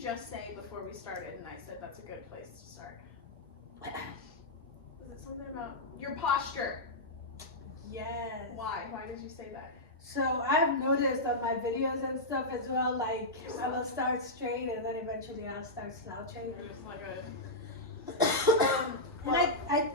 just say before we started, and I said that's a good place to start? Was it something about your posture? Yes. Why? Why did you say that? So I've noticed on my videos and stuff as well, like I will start straight and then eventually I'll start slouching. You're just like a...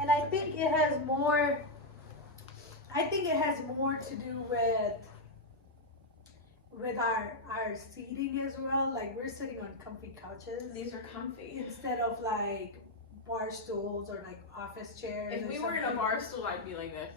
And I think it has more. I think it has more to do with our seating as well. Like we're sitting on comfy couches. These are comfy. Instead of like bar stools or like office chairs. If we were in a bar stool, I'd be like this.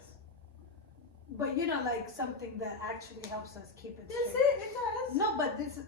But you know, like something that actually helps us keep it This straight. it does. No, but this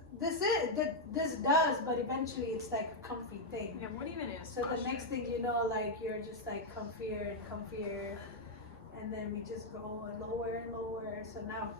does, but eventually it's like a comfy thing. Yeah, what even is So posture? the next thing you know, like you're just like comfier and comfier, and then we just go lower and lower. So now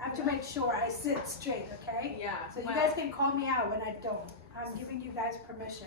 I have to make sure I sit straight, okay? Yeah. So you guys can call me out when I don't. I'm giving you guys permission,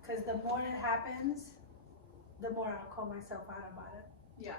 because the more it happens, the more I'll call myself out about it. Yeah.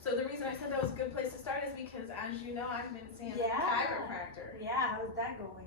So the reason I said that was a good place to start is because, as you know, I've been seeing a Yeah. chiropractor. Yeah, how's that going?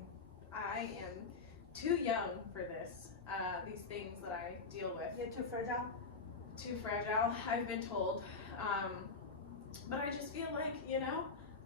I am too young for this. These things that I deal with. You're too fragile? Too fragile, I've been told. But I just feel like,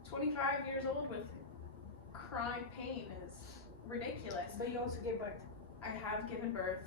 25 years old with chronic pain is ridiculous. But you also gave birth. I have given birth.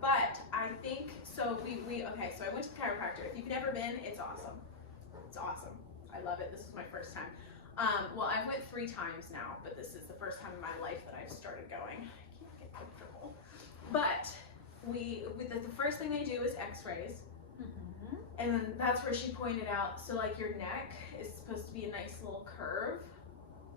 But I think, so okay, so I went to the chiropractor. If you've never been, it's awesome. It's awesome. I love it. This is my first time. Well, I went 3 times now, but this is the first time in my life that I've started going. I can't get comfortable. But the first thing they do is x-rays. Mm-hmm. And then that's where she pointed out, so like your neck is supposed to be a nice little curve.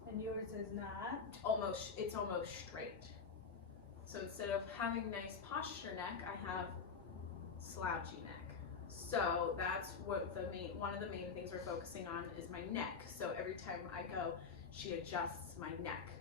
And yours is not? It's almost straight. So instead of having nice posture neck, I have slouchy neck. So that's what one of the main things we're focusing on is my neck. So every time I go, she adjusts my neck.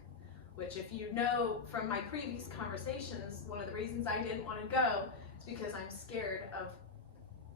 Which, if you know from my previous conversations, one of the reasons I didn't want to go is because I'm scared of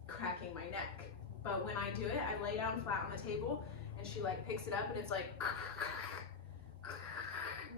cracking my neck. But when I do it, I lay down flat on the table and she like picks it up and it's like,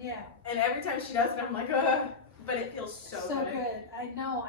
Yeah. and every time she does it, I'm like, ugh. But it feels so good. I know.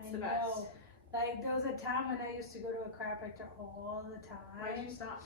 It's the best. Like there was a time when I used to go to a chiropractor all the time. Why did you stop?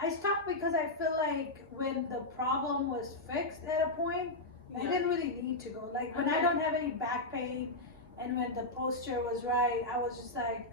I stopped because I feel like when the problem was fixed at a point, I didn't really need to go. Like when I don't have any back pain and when the posture was right, I was just like,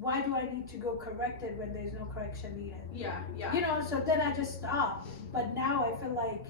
why do I need to go correct it when there's no correction needed? Yeah. So then I just stopped. But now I feel like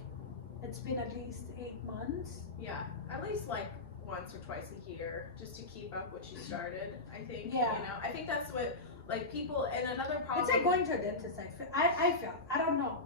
it's been at least 8 months. Yeah, at least like once or twice a year, just to keep up what you started. I think. Yeah. I think that's what like people. And another problem. It's like going to a dentist. I feel. I don't know.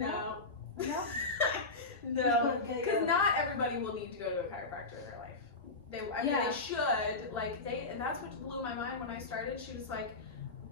No. No. No, because not everybody will need to go to a chiropractor in their life. They should. And that's what blew my mind when I started. She was like,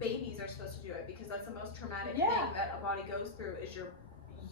babies are supposed to do it because that's the most traumatic thing that a body goes through is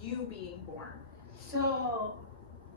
you being born. So,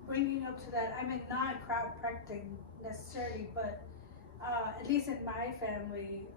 bringing up to that, I mean, not chiropractic necessarily, but at least in my family,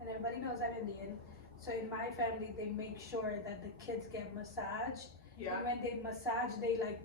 and everybody knows I'm Indian, so in my family, they make sure that the kids get massaged. Yeah. And when they massage, they like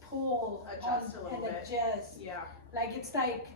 pull Adjust a little bit. Adjust. Yeah. Like it's like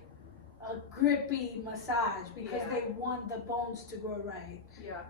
a grippy massage because they want the bones to grow right. Yeah.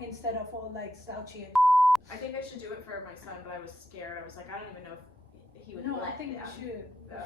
Instead of all like slouchy and I think I should do it for my son, but I was scared. I was like, I don't even know if he would No, let I think them. you should. So,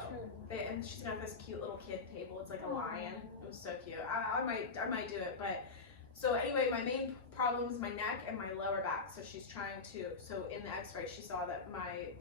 and she's got this cute little kid table. It's like a lion. It was so cute. I might do it. But so anyway, my main problem is my neck and my lower back. So she's trying to. So in the X-ray, she saw that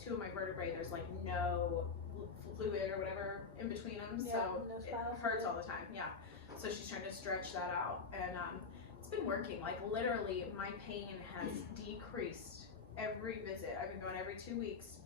two of my vertebrae, there's like no fluid or whatever in between them. Yeah, so no it hurts all the time. Yeah. So she's trying to stretch that out, and it's been working. Like literally, my pain has decreased every visit. I've been going every 2 weeks,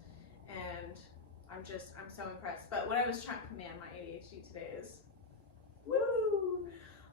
and I'm so impressed. But what I was trying, man, my ADHD today is, woo!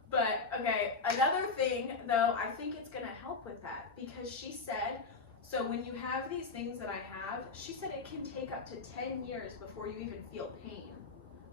But okay, another thing though, I think it's gonna help with that because she said, so when you have these things that I have, she said it can take up to 10 years before you even feel pain.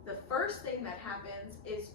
The first thing that happens is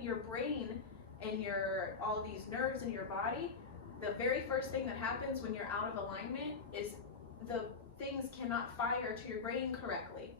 your brain and all these nerves in your body, the very first thing that happens when you're out of alignment is the things cannot fire to your brain correctly.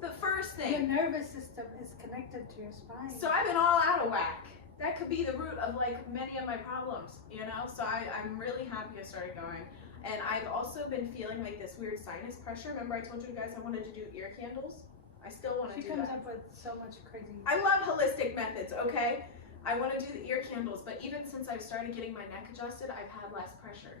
The first thing. Your nervous system is connected to your spine. So I've been all out of whack. That could be the root of like many of my problems, you know? So I'm really happy I started going. And I've also been feeling like this weird sinus pressure. Remember I told you guys I wanted to do ear candles? I still want to do that. She comes up with so much crazy. I love holistic methods, okay? I want to do the ear candles, but even since I've started getting my neck adjusted, I've had less pressure.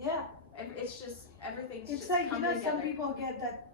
Yeah. It's just, everything's it's just like, you know, together. some people get that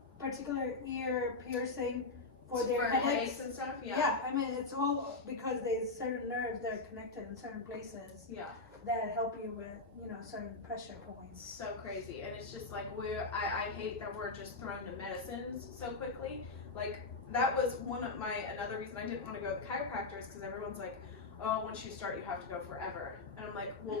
particular ear piercing for their headaches and stuff, yeah. I mean, it's all because there's certain nerves that are connected in certain places. Yeah. That help you with, you know, certain pressure points. So crazy. And it's just like, I hate that we're just thrown to medicines so quickly. Like, that was another reason I didn't want to go to the chiropractors, because everyone's like, oh, once you start, you have to go forever. And I'm like, well,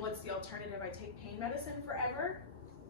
what's the alternative? I take pain medicine forever?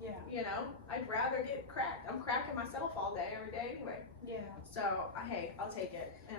Yeah. You know, I'd rather get cracked. I'm cracking myself all day, every day anyway. Yeah. So, hey, I'll take it. And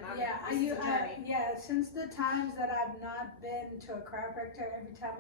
since the times that I've not been to a chiropractor, every time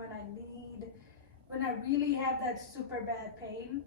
when I really have that super bad pain,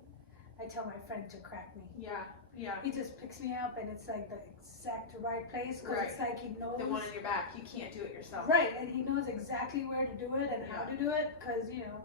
I tell my friend to crack me. Yeah, yeah. He just picks me up, and it's like the exact right place, because it's like he knows. The one in your back, you can't do it yourself. Right, and he knows exactly where to do it and how to do it, because, you know,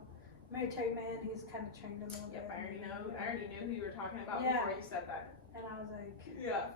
military man, he's kind of trained a little bit. Yep, I already knew who you were talking about before you said that. And I was like, yeah.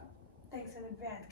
Thanks in advance.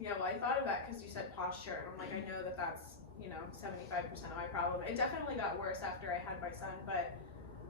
Yeah, well, I thought of that because you said posture, and I'm like, I know that's, you know, 75% of my problem. It definitely got worse after I had my son,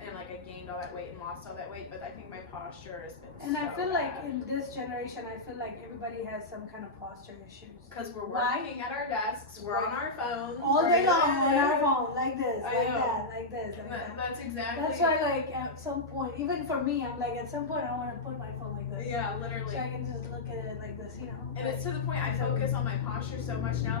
and like I gained all that weight and lost all that weight, but I think my posture has been I feel bad. like in this generation, I feel like everybody has some kind of posture issues. Because we're working at our desks, we're on our phones. All day long on our phone, like this, like that, like this. That's exactly. That's why, like, at some point, even for me, I'm like, at some point, I want to put my phone like this. Yeah, literally. So I can just look at it like this, you know. And it's to the point I focus on my posture so much now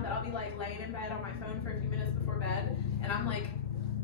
that I'll be like laying in bed on my phone for a few minutes before bed, and I'm like,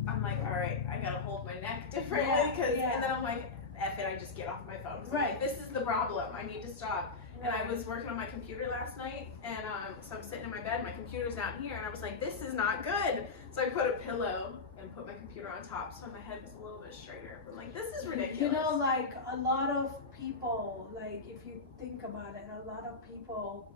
all right, I gotta hold my neck differently, and then I'm like, F it, I just get off my phone. So right. Like, this is the problem. I need to stop. Right. And I was working on my computer last night, and so I'm sitting in my bed, my computer's down here, and I was like, this is not good. So I put a pillow and put my computer on top, so my head was a little bit straighter. I'm like, this is ridiculous. You know, like, a lot of people, like, if you think about it, a lot of people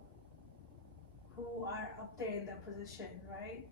who are up there in that position, right?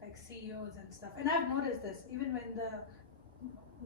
Like CEOs and stuff. And I've noticed this, even in the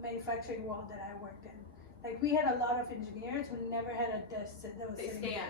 manufacturing world that I worked in. Like, we had a lot of engineers who never had a desk that was sitting there.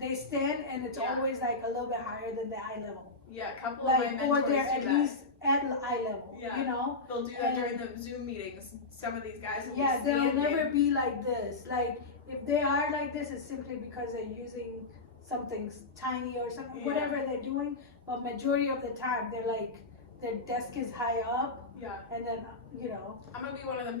They stand, and it's always like a little bit higher than the eye level. Yeah, a couple of my mentors or they're at least at eye level. Yeah. You know? They'll do that during the Zoom meetings. Some of these guys will they'll never be like this. Like, if they are like this, it's simply because they're using something tiny or something, whatever they're doing. But majority of the time, they're like, their desk is high up. Yeah. And then, you know. I'm going to be one of them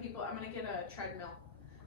people. I'm going to get a treadmill.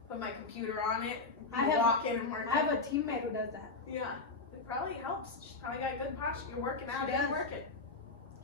Put my computer on it. Walk in and work. I have a teammate who does that. Yeah. It probably helps. She's probably got good posture. You're working out and working.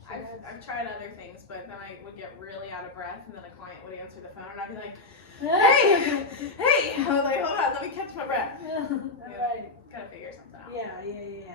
I've tried other things, but then I would get really out of breath, and then a client would answer the phone, and I'd be like, hey! I was like, hold on, let me catch my breath. Right. Gotta figure something out. Yeah.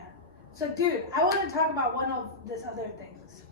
So, dude, I want to talk about one of these other things.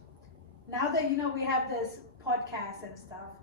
Now that, you know, we have this podcast and stuff.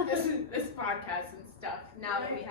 this podcast and stuff, now that we've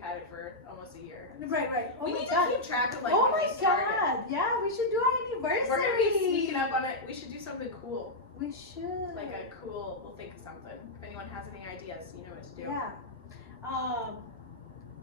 had it for almost a year. Right. We need to keep track of, like, oh when my we started. God. Yeah, we should do our anniversary. We're going to be sneaking up on it. We should do something cool. We should. Like a cool, we'll think of something. If anyone has any ideas, you know what to do. Yeah.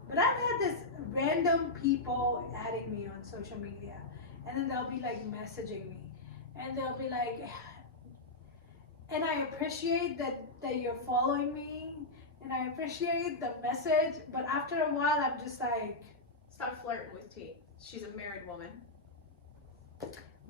But I've had this random people adding me on social media, and then they'll be like messaging me, and they'll be like, and I appreciate that you're following me, and I appreciate the message, but after a while I'm just like, stop flirting with T. She's a married woman.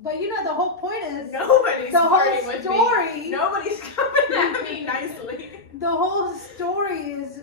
But you know, the whole point is nobody's flirting with me. Nobody's coming at me nicely. The whole story is,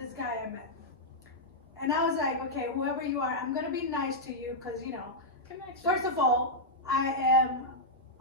this guy I met, and I was like, okay, whoever you are, I'm gonna be nice to you, because, you know, first of all, I am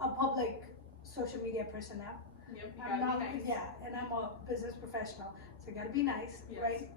a public social media person now. Yep, I'm not, be nice. Yeah, and I'm a business professional, so you gotta be nice, yes. right?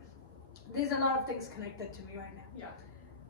There's a lot of things connected to me right now. Yeah.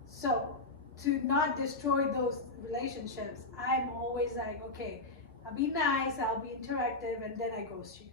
So, to not destroy those relationships, I'm always like, okay, I'll be nice, I'll be interactive, and then I ghost you.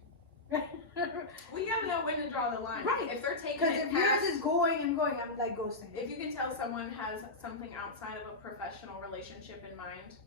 We gotta know when to draw the line. Right. If they're taking Because it if yours past, is going and going, I'm like ghosting. if you can tell someone has something outside of a professional relationship in mind.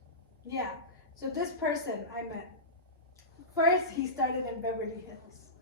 Yeah. So this person I met, first he started in Beverly Hills.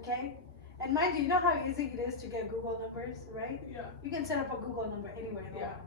Okay? And mind you, you know how easy it is to get Google numbers, right? Yeah. You can set up a Google number anywhere in the Yeah. world.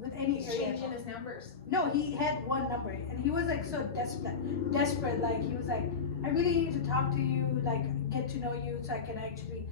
With any He's area. changing his numbers. No, he had one number, and he was like so desperate. Like he was like, I really need to talk to you, like get to know you, so I can actually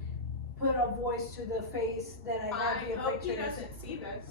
put a voice to the face that I have I your hope he pictures. doesn't see this.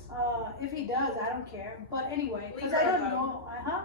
If he does, I don't care. But anyway, because Leave I her don't alone. know.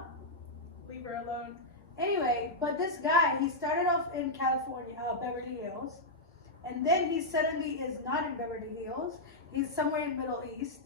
Leave her alone. Anyway, but this guy, he started off in California, Beverly Hills, and then he suddenly is not in Beverly Hills. He's somewhere in Middle East.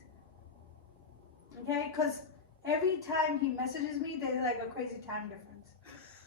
Okay, because every time he messages me, there's like a crazy time difference.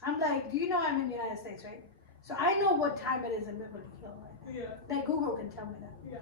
I'm like, do you know I'm in the United States, right? So I know what time it is in Beverly Hills, right? Yeah. That Google can tell me that. Yeah.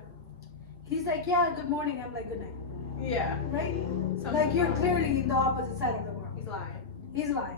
He's like, yeah, good morning. I'm like, good night. Yeah. Right? Something Like you're wrong. clearly in the opposite side of the world. He's lying. He's lying.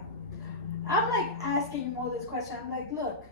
I'm like asking him all this question. I'm like, look,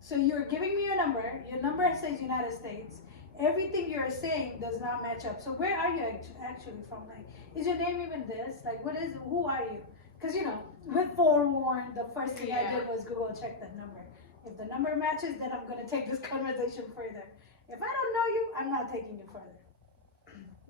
so you're giving me your number. Your number says United States. Everything you're saying does not match up. So where are you actually from? Like, is your name even this? Like, who are you? Because, you know, with forewarned, the first thing I did was Google check that number. If the number matches, then I'm going to take this conversation further. If I don't know you, I'm not taking it further.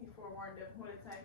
You forewarned him. What did it say?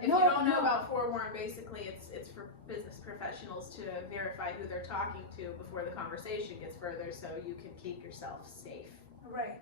If No, you don't know no. about forewarn, basically it's for business professionals to verify who they're talking to before the conversation gets further, so you can keep yourself safe. Right.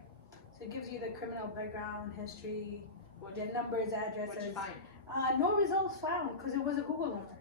So it gives you the criminal background, history, What'd the you, numbers, what'd addresses. you find? No results found because it was a Google number.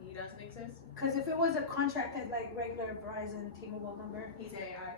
He doesn't exist. Because if it was a contracted like regular Verizon T-Mobile number He's AI.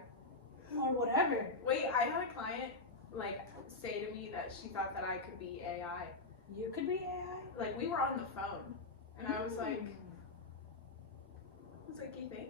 or whatever, Wait, I had a client like say to me that she thought that I could be AI. you could be AI. Like we were on the phone, and I was like, you think?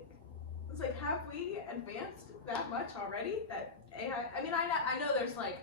I was like, have we advanced that much already? That AI? I mean, I know there's like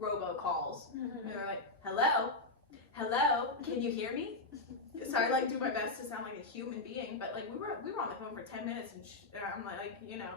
robocalls, and they're like, hello, can you hear me? So I like do my best to sound like a human being, but like we were on the phone for 10 minutes, and I'm like, you know,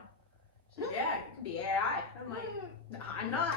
she's like, yeah, it could be AI. I'm like, no, I'm not.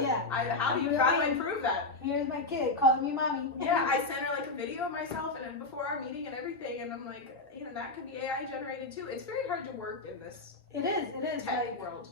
Yeah. How do I prove that? Here's my kid calling me mommy. Yeah, I sent her like a video of myself and before our meeting and everything, and I'm like, you know, that could be AI generated too. It's very hard to work in this It is tech like, world.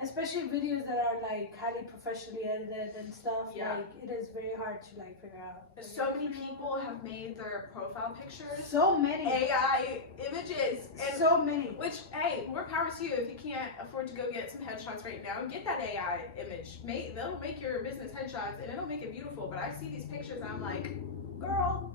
especially videos that are like highly professionally edited and stuff. Yeah. Like it is very hard to like figure out. So many people have made their profile pictures So many. AI images, and So many. which, hey, more power to you. If you can't afford to go get some headshots right now, get that AI image. They'll make your business headshots, and it'll make it beautiful. But I see these pictures, and I'm like, girl,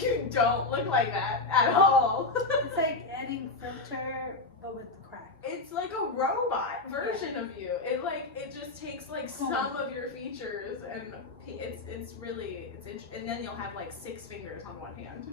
you don't look like that at all. It's like adding filter but with crack. It's like a robot version of you. It just takes like some of your features, and it's really and then you'll have like 6 fingers on one hand,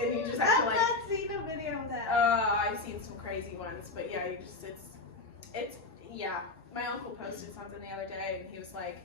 and you just have to like. I've not seen a video of that. I've seen some crazy ones, but yeah, it's yeah. My uncle posted something the other day, and he was like,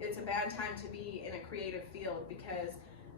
"It's a bad time to be in a creative field because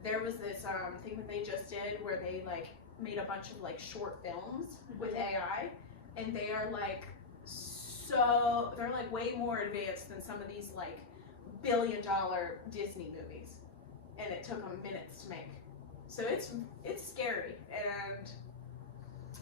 there was this thing that they just did where they like made a bunch of like short films with AI." And they are like they're like way more advanced than some of these like $1 billion Disney movies, and it took them minutes to make. So it's scary, and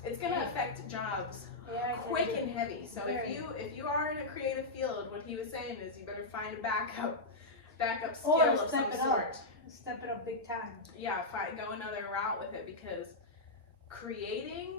it's gonna affect jobs quick and heavy. So if you are in a creative field, what he was saying is you better find a backup skill of some sort. Step it up big time. Yeah, go another route with it because creating.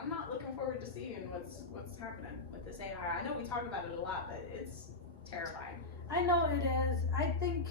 I'm not looking forward to seeing what's happening with this AI. I know we talk about it a lot, but it's terrifying. I know it is. I think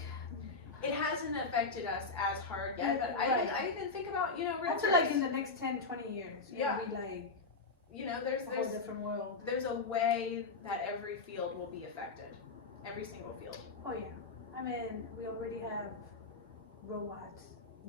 it hasn't affected us as hard yet, but I even think about, you know, I feel like in the next 10, 20 years, it'll be like, you know, a whole different world. There's a way that every field will be affected. Every single field. Oh yeah. I mean, we already have robots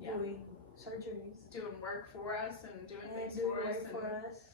doing surgeries, doing work for us and doing things for us.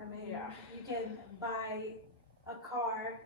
I mean, you can buy a car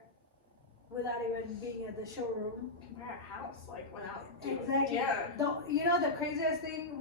without even being at the showroom. You can buy a house like without doing exactly. Yeah. You know the craziest thing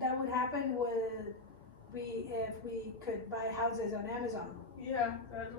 that would happen with if we could buy houses on Amazon. Yeah.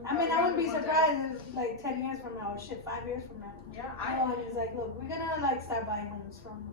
I mean, I wouldn't be surprised if like 10 years from now, or shit, 5 years from now. Yeah, Everyone is like, look, we're gonna like start buying homes from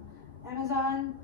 Amazon.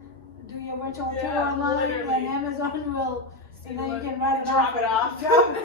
Do your virtual tour Yeah, online, literally. and Amazon will, See and then what- you can write it drop off. it off. Drop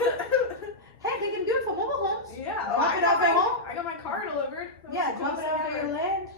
Hey, they can do it for mobile homes. Yeah. Drop it off at home. I got my car delivered. That was Yeah, the drop it coolest off thing at ever. your land.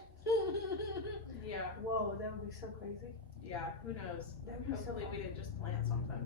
Yeah. Whoa, that would be so crazy. Yeah. Who knows? That would be so Hopefully fun. we didn't just plant something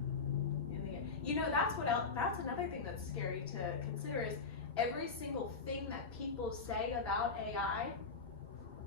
in the end. You know, that's what else. That's another thing that's scary to consider is every single thing that people say about AI,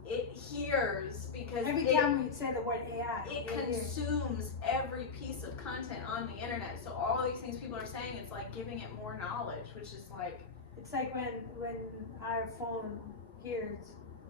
it hears because Every time we say the word AI, it you'll hear. consumes every piece of content on the internet. So all these things people are saying, it's like giving it more knowledge, which is like It's like when our phone hears.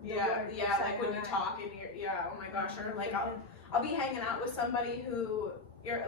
the yeah, word yeah, inside like when our you eye. talk and you're oh my gosh, or like I'll be hanging out with somebody who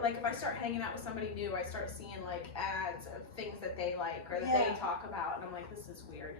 like if I start hanging out with somebody new, I start seeing like ads of things that they like or that they Yeah. talk about, and I'm like, this is weird.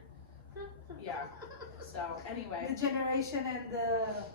Yeah. So anyway, The generation and the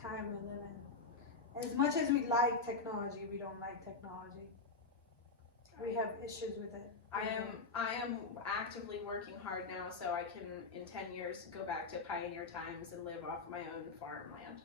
time we live in. As much as we like technology, we don't like technology. We have issues with it. I am actively working hard now so I can in 10 years go back to pioneer times and live off my own farmland.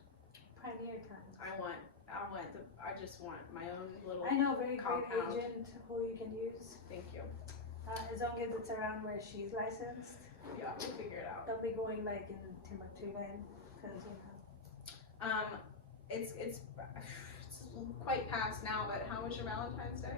Pioneer times. I just want my own little. I know a very great compound. agent who you can use. Thank you. As long as it's around where she's licensed. Yeah, we'll figure it out. Don't be going like in Timbuktu land, because you know. It's quite past now, but how was your Valentine's Day?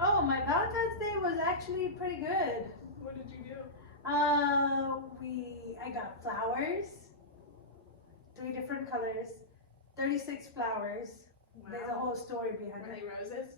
Oh, my Valentine's Day was actually pretty good. What did you do? I got flowers, 3 different colors, 36 flowers. There's a whole story behind Were it. they roses?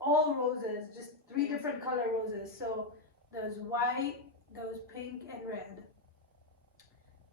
All roses, just 3 different color roses. So there's white, there's pink and red.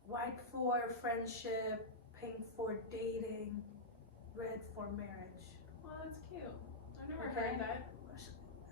White for friendship, pink for dating, red for marriage. Well, that's cute. I've never Okay. heard that.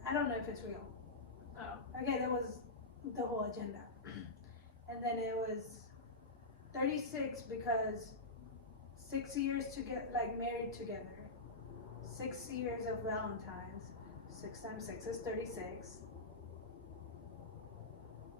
I don't know if it's real. Oh. Okay, that was the whole agenda. And then it was 36 because 6 years to get like married together. 6 years of Valentine's. 6 times 6 is 36.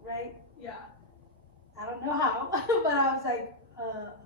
Right? Yeah. I don't know how, but I was like,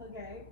okay.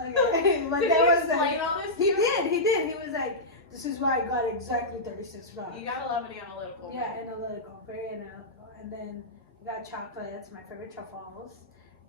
Okay. But Did that he was explain all this? he did. He was like, this is why I got exactly 36 flowers. You gotta love an analytical. Yeah, man. analytical, very analytical. And then I got chocolates, my favorite truffles.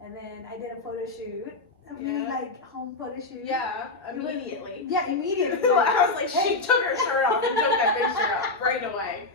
And then I did a photo shoot, a mini Yeah. like home photo shoot. Yeah, It was- immediately. Yeah, immediately. I was like, Hey. she took her shirt off and took that picture up right away.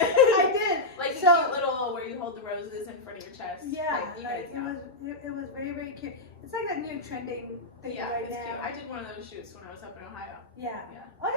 I did. Like So- a cute little where you hold the roses in front of your chest. Yeah, you like guys know. it was very, very cute. It's like a new trending thing Yeah, right it's now. cute. I did one of those shoots when I was up in Ohio. Yeah. Yeah. Oh yeah,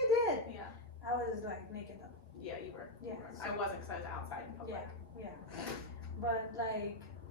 you did. Yeah. I was like naked though. Yeah, you were. Yeah. I wasn't because I was outside in public. Yeah.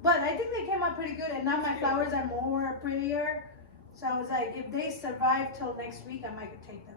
But I think they came out pretty good, and now my flowers are more prettier. So I was like, if they survive till next week, I might take them.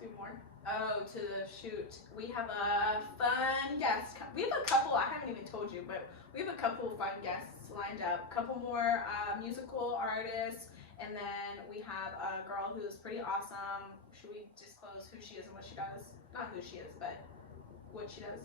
Do more. Oh, to the shoot. We have a fun guest. We have a couple, I haven't even told you, but we have a couple fun guests lined up. A couple more musical artists, and then we have a girl who's pretty awesome. Should we disclose who she is and what she does? Not who she is, but what she does.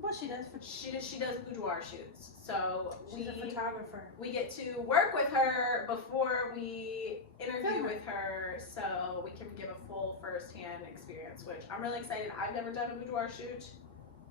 What she does for She does boudoir shoots. So she's a photographer. we get to work with her before we interview Film her. with her, so we can give a full first-hand experience, which I'm really excited. I've never done a boudoir shoot.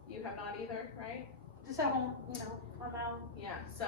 You have not either, right? Just at home, on my own. Yeah, so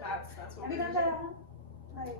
that's what Have you we're done gonna that do. at home? Like,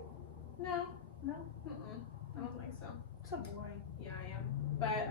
No. no? Mm-mm. I don't think so. So boring. Yeah, I am. But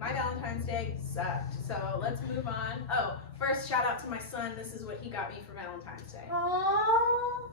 my Valentine's Day sucked, so let's move on. Oh, first shout out to my son. This is what he got me for Valentine's Day. Aww.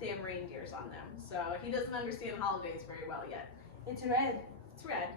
Damn reindeers on them. So he doesn't understand holidays very well yet. It's red. It's red.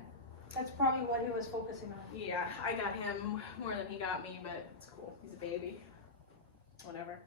That's probably what he was focusing on. Yeah, I got him more than he got me, but it's cool. He's a baby. Whatever.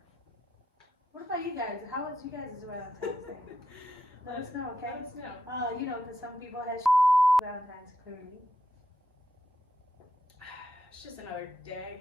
What about you guys? How was you guys' Valentine's Day? Let us know, okay? Let us know. Because some people have Valentine's clearly. It's just another day.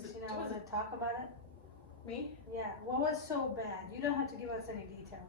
Does she not want to talk about it? Me? Yeah. What was so bad? You don't have to give us any detail.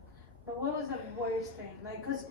But what was the worst thing? Like, cause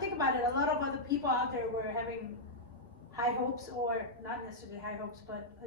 think about it. A lot of other people out there were having high hopes, or not necessarily high hopes, but a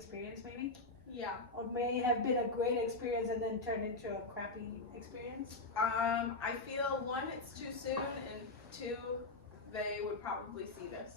experience maybe. Yeah. Or may have been a great experience and then turned into a crappy experience. I feel one, it's too soon, and two, they would probably see this.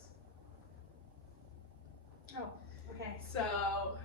Oh, okay. So,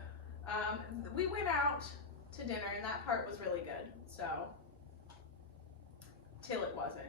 we went out to dinner, and that part was really good. So, till it wasn't.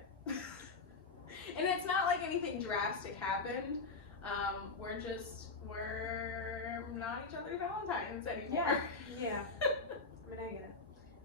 And it's not like anything drastic happened. We're not each other's Valentines anymore. Yeah. I mean, I get it.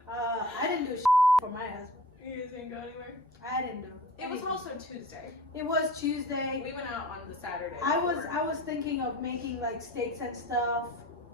I didn't do for my husband. You guys didn't go anywhere? I didn't do It was anything. also Tuesday. It was Tuesday. We went out on the Saturday. I was thinking of making like steaks and stuff,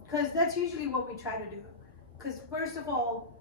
because that's usually what we try to do. Because first of all,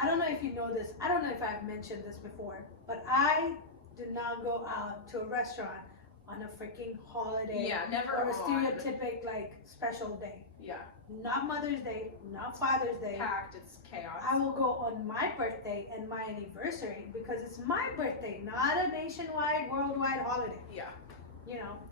I don't know if you know this. I don't know if I've mentioned this before, but I do not go out to a restaurant on a freaking holiday. Yeah, never or a on. stereotypic like special day. Yeah. Not Mother's Day, not Father's Day. Packed, it's chaos. I will go on my birthday and my anniversary, because it's my birthday, not a nationwide, worldwide holiday. Yeah.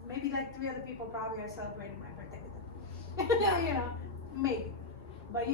Maybe like 3 other people probably are celebrating my birthday with them. Maybe. But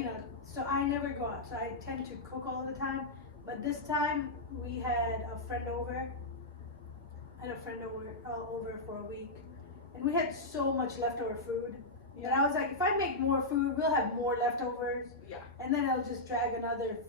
so I never go out. So I tend to cook all the time. But this time we had a friend over. Over for a week, and we had so much leftover food. Yeah. And I was like, if I make more food, we'll have more leftovers. Yeah. And then it'll just drag another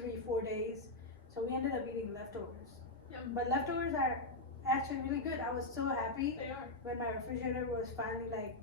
3-4 days. So we ended up eating leftovers. Yeah. But leftovers are actually really good. I was so happy They are. when my refrigerator was finally like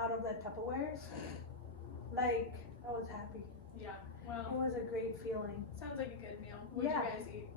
out of that Tupperwares. Like, I was happy. Yeah. It Well, was a great feeling. sounds like a good meal. What did Yeah. you guys eat?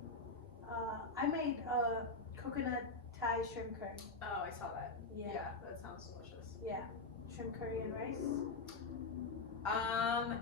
I made coconut Thai shrimp curry. Oh, I saw that. Yeah. That sounds delicious. Yeah. Shrimp curry and rice.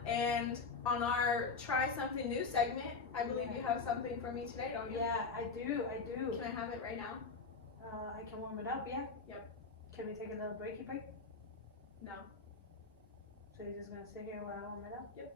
And on our try something new segment, I believe you have something for me today, don't you? Yeah, I do. Can I have it right now? I can warm it up, yeah? Yep. Can we take a little breaky break? No. So you're just gonna sit here while I warm it up? Yep.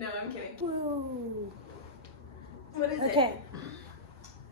No, I'm kidding. Woo. What is it? Okay.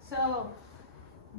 So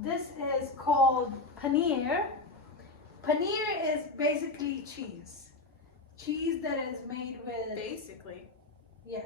this is called paneer. Paneer is basically cheese. Cheese that is made with Basically. yeah,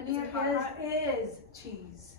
Is it hot, hot? is cheese.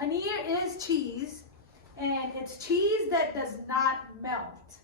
Paneer is cheese, and it's cheese that does not melt.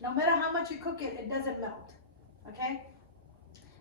No matter how much you cook it, it doesn't melt. Okay?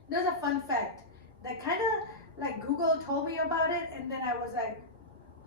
There's a fun fact that kind of like Google told me about it, and then I was like,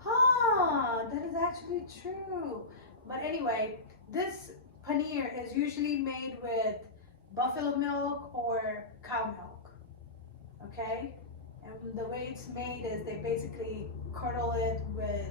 huh, that is actually true. But anyway, this paneer is usually made with buffalo milk or cow milk. Okay? And the way it's made is they basically curdle it with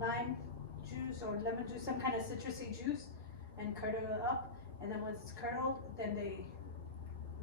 lime juice or lemon juice, some kind of citrusy juice, and curdle it up. And then once it's curdled, then they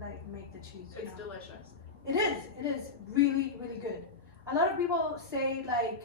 like make the cheese. It's delicious. It is really, really good. A lot of people say like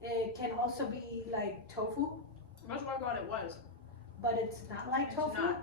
it can also be like tofu, That's what I thought it was. but it's not like It's tofu. not.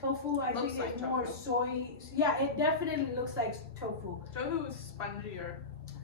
Tofu, I Looks think, like is more tofu. soy. Yeah, it definitely looks like tofu. Tofu is spongier.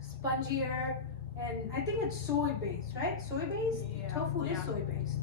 Spongier, and I think it's soy based, right? Soy based? Yeah. Tofu is Yeah. soy based.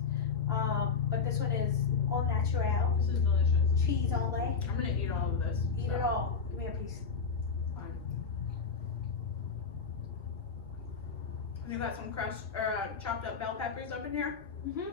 But this one is all natural. This is delicious. Cheese only. I'm gonna eat all of this. Eat so. it all. Give me a piece. Fine. You got some crushed, chopped up bell peppers up in here. Mm-hmm.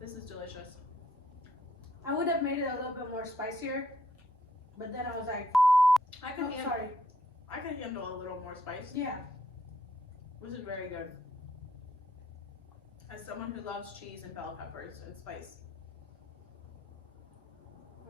This is delicious. I would have made it a little bit more spicier, but then I was like, I can oh, handle. sorry. I can handle a little more spice. Yeah. This is very good. As someone who loves cheese and bell peppers and spice.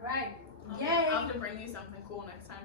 Right. I'll Yay. have to bring you something cool next time.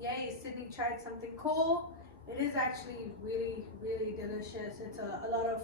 Yay, Sydney tried something cool. It is actually really, really delicious. It's a lot of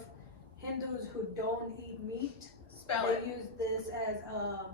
Hindus who don't eat meat. Spell They it. use this as a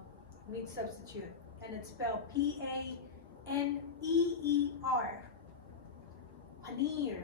meat substitute. And it's spelled Paneer. Paneer.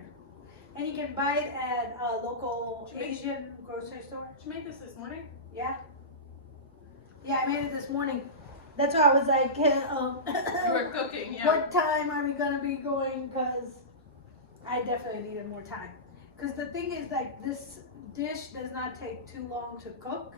And you can buy it at a local Did you make- Asian grocery store. Did you make this morning? Yeah. Yeah, I made it this morning. That's why I was like, You were cooking, yeah. what time are we gonna be going? Because I definitely needed more time. Because the thing is, like, this dish does not take too long to cook,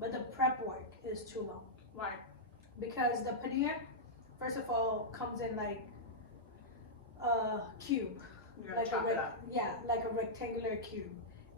but the prep work is too long. Why? Because the paneer, first of all, comes in like a cube. You gotta chop it up. Yeah, like a rectangular cube.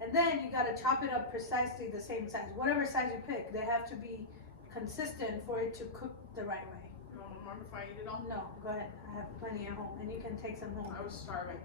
And then you gotta chop it up precisely the same size. Whatever size you pick, they have to be consistent for it to cook the right way. You want more before I eat it all? No, go ahead. I have plenty at home, and you can take some home. I was starving.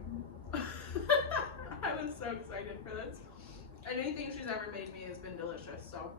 I was so excited for this. Anything she's ever made me has been delicious, so.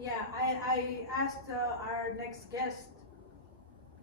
Yeah, I asked our next guest,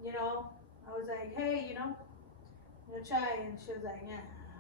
you know, I was like, hey, you know, try, and she was like, yeah,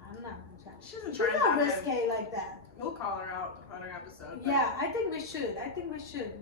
I'm not gonna try. She doesn't She's try not nothing. risque like that. We'll call her out on her episode. Yeah, I think we should.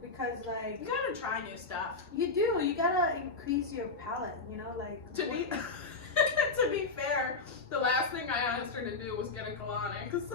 Because like You gotta try new stuff. you do. You gotta increase your palate. You know, like To be to be fair, the last thing I asked her to do was get a colonics.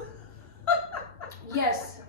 yes.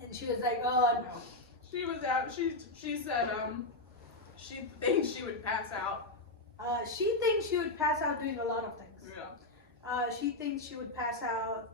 And she was like, oh no. She was out. She said she thinks she would pass out. She thinks she would pass out doing a lot of things. Yeah. She thinks she would pass out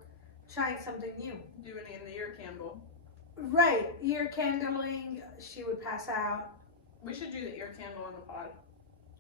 trying something new. Doing it in the ear candle. Right, ear candling. She would pass out. We should do the ear candle on the pod.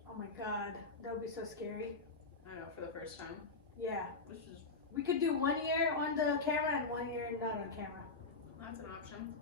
Oh my god, that would be so scary. I know, for the first time. Yeah, This is we could do 1 ear on the camera and 1 ear not on camera. that's an option.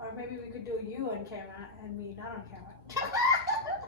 Or maybe we could do you on camera and me not on camera.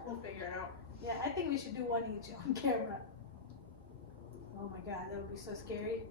We'll figure it out. Yeah, I think we should do 1 each on camera. Oh my god, that would be so scary.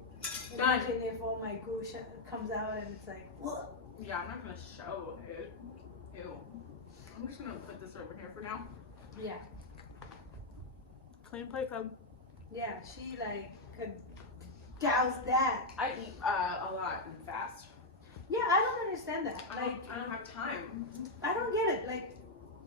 Done. Imagine if all my goo comes out and it's like, whoa. Yeah, I'm not gonna show it. Ew. I'm just gonna put this over here for now. Yeah, Clean plate club. yeah, she like could douse that. I eat a lot and fast. Yeah, I don't understand that. I don't have time. I don't get it. Like,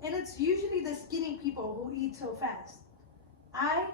and it's usually the skinny people who eat so fast. I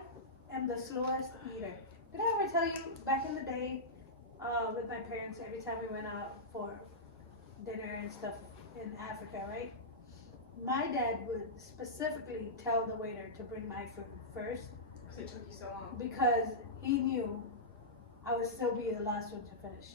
am the slowest eater. Did I ever tell you back in the day with my parents, every time we went out for dinner and stuff in Africa, right? My dad would specifically tell the waiter to bring my food first Because it took you so long. because he knew I would still be the last one to finish.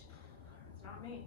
It's not me.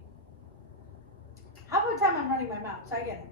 Half of the time I'm running my mouth, so I get it.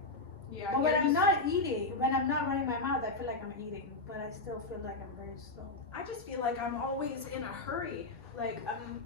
Yeah. But when you're I'm just- not eating, when I'm not running my mouth, I feel like I'm eating, but I still feel like I'm very slow. I just feel like I'm always in a hurry. Like I'm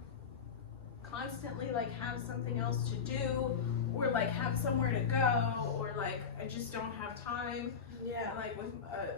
constantly like have something else to do, or like have somewhere to go, or like I just don't have time. Yeah. And, like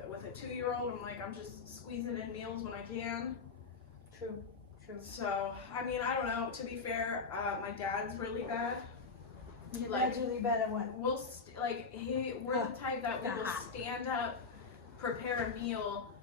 with a 2-year-old, I'm just squeezing in meals when I can. True. So I mean, I don't know. To be fair, my dad's really bad. Your Like- dad's really bad at what? We're the type that we will stand up, prepare a meal,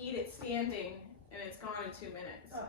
eat it standing, and it's gone in 2 minutes. Oh.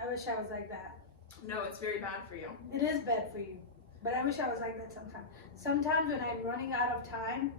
I wish I was like that. No, it's very bad for you. It is bad for you, but I wish I was like that sometimes. Sometimes when I'm running out of time,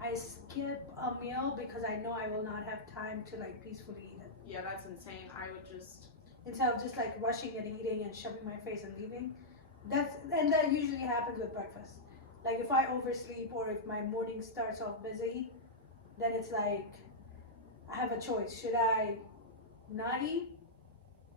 I skip a meal because I know I will not have time to like peacefully eat it. Yeah, that's insane. I would just. Instead of just like rushing and eating and shoving my face and leaving. And that usually happens with breakfast. Like if I oversleep or if my morning starts off busy, then it's like I have a choice. Should I not eat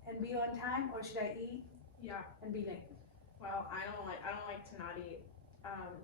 and be on time, or should I eat Yeah. and be late? Well, I don't like to not eat.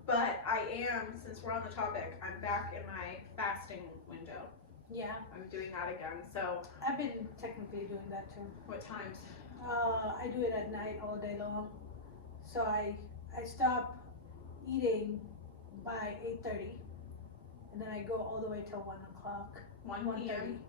But I am, since we're on the topic, I'm back in my fasting window. Yeah, I'm doing that again. So I've been technically doing that too. what times? I do it at night all day long. So I stop eating by 8:30, and then I go all the way till 1 o'clock. 1 1:30. p.m.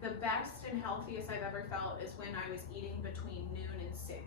The best and healthiest I've ever felt is when I was eating between noon and 6.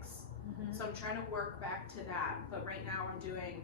Mm-hmm. So I'm trying to work back to that. But right now I'm doing,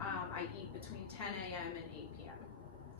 I eat between 10 a.m. and 8 p.m.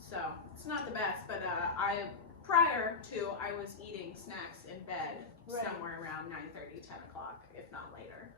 So it's not the best, but prior to I was eating snacks in bed Right. somewhere around 9:30, 10 o'clock, if not later.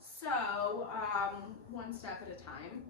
So one step at a time.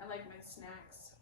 I like my snacks.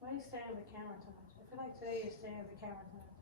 Why are you staring at the camera so much? I feel like today you're staring at the camera too much.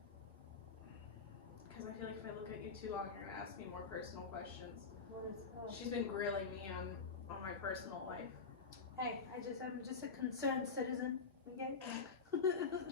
Because I feel like if I look at you too long, you're gonna ask me more personal questions. What is? Oh. She's been grilling me on my personal life. Hey, I'm just a concerned citizen. Okay.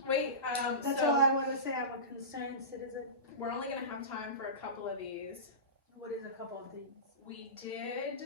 Wait, That's so all I want to say. I'm a concerned citizen. we're only gonna have time for a couple of these. What is a couple of things? We did.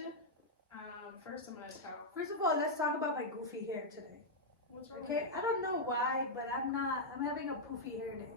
First, I'm gonna tell. First of all, let's talk about my goofy hair today. What's wrong? Okay, I don't know why, but I'm having a poofy hair day.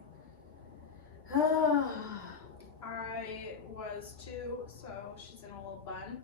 I was too, so she's in a little bun.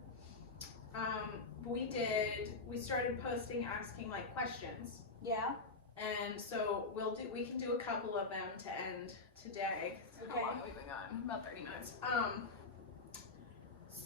We started posting asking like questions. Yeah. And so we can do a couple of them to end today. Okay. How long have we been gone? About 30 minutes.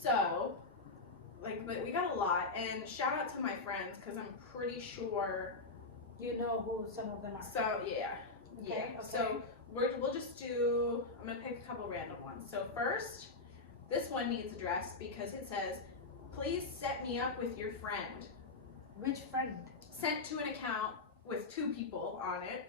So but we got a lot, and shout out to my friends because I'm pretty sure you know who some of them are. So yeah. Okay, Yeah. okay. So we'll just do, I'm gonna pick a couple random ones. So first, this one needs addressed because it says, please set me up with your friend. Which friend? Sent to an account with 2 people on it.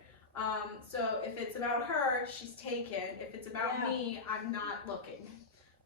So if it's about her, she's taken. If it's about me, I'm not looking.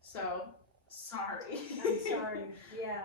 So sorry. I'm sorry. Yeah.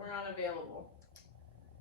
We're unavailable.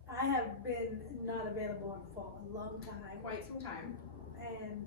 I have been not available for a long time. Quite some time. And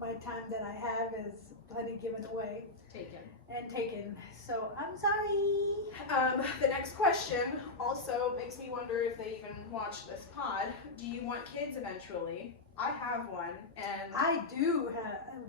my time that I have is plenty given away. Taken. So I'm sorry. The next question also makes me wonder if they even watch this pod. Do you want kids eventually? I have one, and I do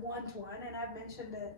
want one, and I've mentioned it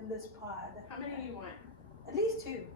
in this pod. How many do you want? At least 2.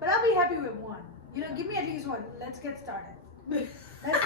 But I'll be happy with 1. You know, give me at least 1. Let's get started. Let's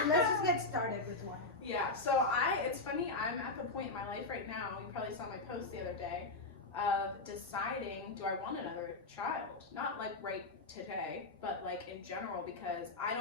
just get started with 1. Yeah, so it's funny, I'm at the point in my life right now, you probably saw my post the other day, of deciding, do I want another child? Not like right today, but like in general, because I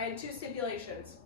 had 2 stipulations.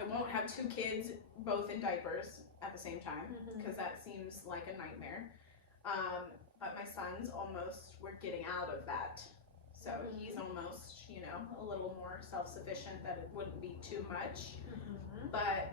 I won't have 2 kids both in diapers at the same time, because that seems like a nightmare. But my son's we're getting out of that. So he's almost, a little more self-sufficient, that it wouldn't be too much. But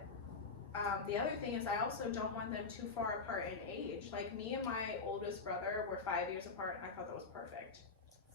the other thing is I also don't want them too far apart in age. Like me and my oldest brother were 5 years apart, and I thought that was perfect.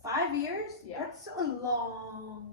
5 years? Yeah. That's a long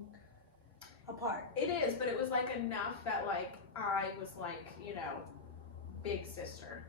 apart. It is, but it was like enough that like I was like, big sister.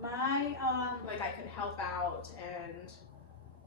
My Like I could help out, and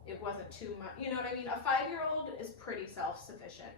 it wasn't too much. You know what I mean? A 5-year-old is pretty self-sufficient.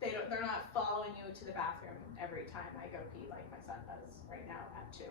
They're not following you to the bathroom every time I go pee like my son does right now at 2.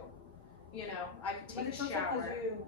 I could take a shower. Because you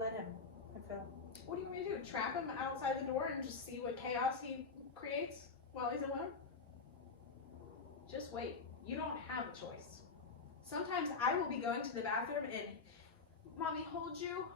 let him, I feel. What do you want me to do? Trap him outside the door and just see what chaos he creates while he's alone? Just wait. You don't have a choice. Sometimes I will be going to the bathroom and, mommy, hold you.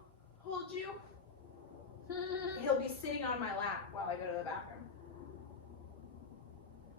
He'll be sitting on my lap while I go to the bathroom.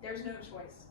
There's no choice.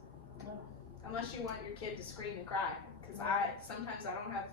Unless you want your kid to scream and cry. Because sometimes I don't have,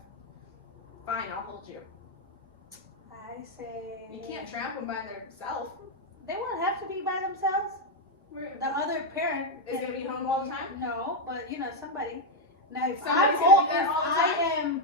fine, I'll hold you. I say... You can't trap them by themselves. They won't have to be by themselves. The other parent is going to be home all the time? No, but somebody. Now if Somebody's going to be there all the time?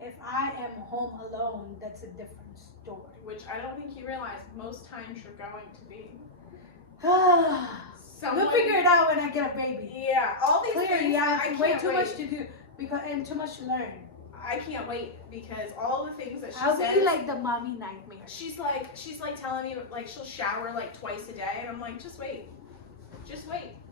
If I am home alone, that's a different story. Which I don't think you realize most times you're going to be. We'll figure it out when I get a baby. Yeah, all these things. I way too much to do and too much to learn. I can't wait because all the things that she I'll says. be like the mommy nightmare. She's like telling me like she'll shower like twice a day, and I'm like, just wait.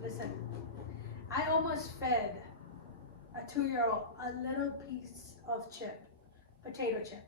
Listen, I almost fed a 2-year-old a little piece of potato chip.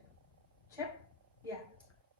Yeah,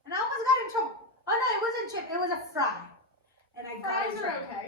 and I almost got in trouble. Oh no, it wasn't chip. It was a fry. And I got Fries are okay.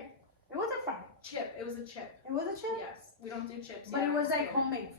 It was a fry. Chip. It was a chip. It was a chip? Yes. We don't do chips. But it was like homemade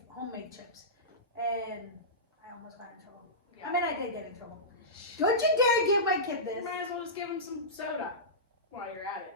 chips. And I almost got in trouble. Yeah. I mean, I did get in trouble. Don't you dare give my kid this. You might as well just give him some soda while you're at it.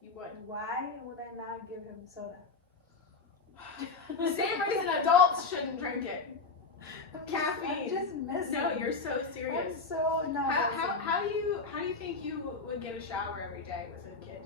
You would. Why would I not give him soda? The same reason adults shouldn't drink it. Caffeine. I'm just messing. No, you're so serious. I'm so not. How do you think you would get a shower every day with a kid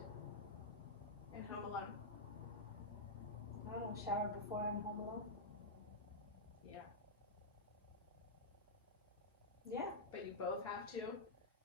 and home alone? I don't shower before I'm home alone. Yeah. Yeah. But you both have to.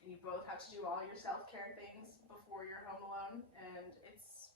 and you both have to do all your self-care things before you're home alone, and it's,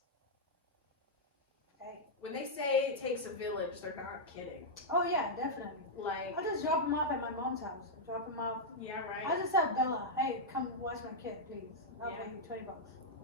Hey. when they say it takes a village, they're not kidding. Oh yeah, definitely. Like, I'll just drop him off at my mom's house. Drop him off. yeah, right. I'll just tell Bella, hey, come watch my kid, please. I'll Yeah. pay you $20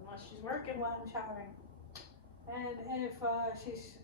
Unless she's working. while I'm showering. And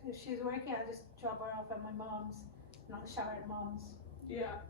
if she's working, I'll just drop her off at my mom's. Not shower at mom's. Yeah.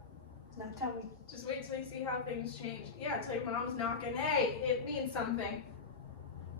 Now tell me. Just wait till you see how things change. Yeah, till your mom's knocking. Hey, it means something.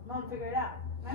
Mom, figure it out. My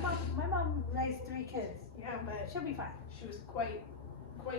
mom raised 3 kids. Yeah, but She'll be fine. she was quite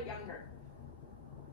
younger.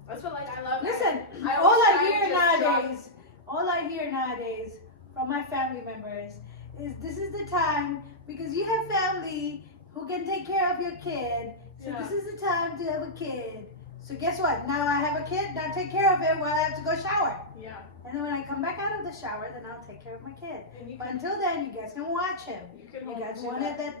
That's what, like, I love. Listen, I all always I try to hear just nowadays from my family members is this is the time because you have family who can take care of your kid. So Yeah. this is the time to have a kid. So guess what? Now I have a kid. Now take care of it while I have to go shower. Yeah. And then when I come back out of the shower, then I'll take care of my kid. And you But can, until then, you guys can watch him. you can You hold guys to wanted that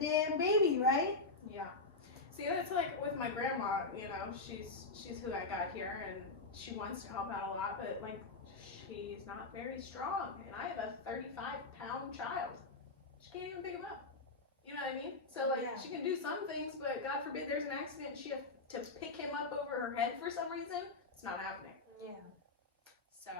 damn baby, right? Yeah. See, that's like with my grandma, you know, she's who I got here, and she wants to help out a lot, but like she's not very strong, and I have a 35-pound child. She can't even pick him up. You know what I mean? So like Yeah. she can do some things, but God forbid there's an accident, she has to pick him up over her head for some reason. It's not happening. Yeah. So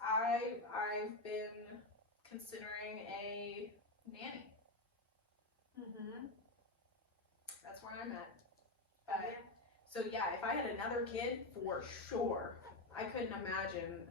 I've been considering a nanny. Mhm. That's where I'm at. So yeah, if I had another kid, for sure, I couldn't imagine.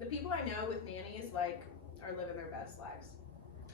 The people I know with nannies like are living their best lives.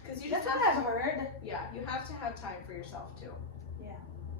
Because you just That's what have I've to, heard. yeah, you have to have time for yourself too. Yeah.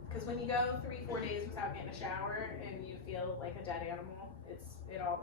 Because when you go 3-4 days without getting a shower and you feel like a dead animal,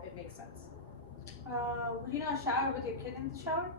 it makes sense. Would you not shower with your kid in the shower?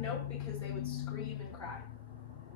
Nope, because they would scream and cry.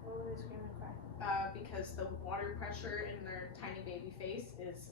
What would they scream and cry? Because the water pressure in their tiny baby face is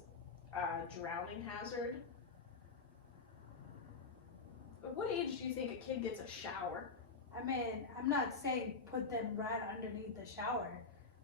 a drowning hazard. But what age do you think a kid gets a shower? I mean, I'm not saying put them right underneath the shower.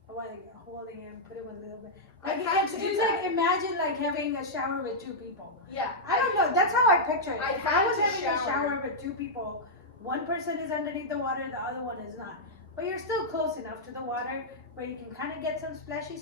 While you're holding him, put him a little bit. I Like, have it's to do like that. imagine like having a shower with 2 people. Yeah. I don't know. That's how I picture it. I If I had was to having a shower. shower with 2 people, one person is underneath the water, the other one is not. But you're still close enough to the water where you can kind of get some splashy,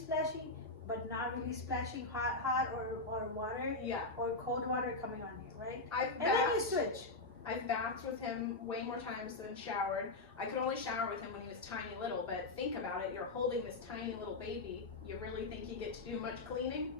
but not really splashing hot or water Yeah. or cold water coming on you, right? I've And then you bathed, switch. I've bathed with him way more times than showered. I could only shower with him when he was tiny little, but think about it. You're holding this tiny little baby. You really think you get to do much cleaning?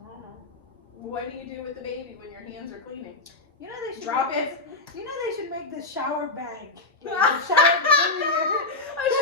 I don't know. What do you do with the baby when your hands are cleaning? You know they should Drop make it. You know they should make the shower bag. A The shower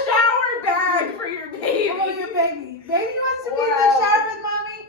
shower bag for your baby. Oh, your baby. Baby wants to be in the Wow. shower with mommy.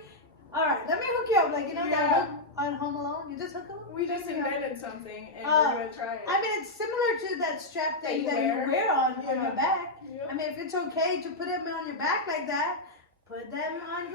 All right, let me hook you up. Like, you know that Yeah. hook on Home Alone? You just hook up? We just Hook me up. invented something, and we're gonna try it. I mean, it's similar to that strap That thing you that wear? you wear on Yeah. your back. Yep. I mean, if it's okay to put them on your back like that, put them on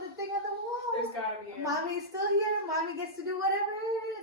the thing on the wall. There's gotta be. Mommy's still here. Mommy gets to do whatever.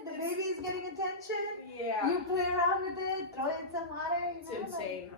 The baby's getting attention. Yeah. You play around with it, throw in some water. It's insane.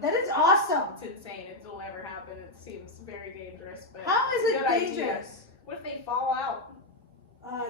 That is awesome. It's insane. It'll never happen. It seems very dangerous, but How is it good idea. dangerous? What if they fall out?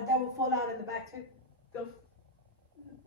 That will fall out in the back too.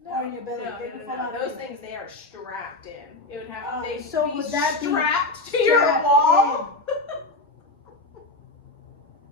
Or in your belly. They will fall out Those in the- things, they are strapped in. It would have they so be would that be strapped to your strapped wall.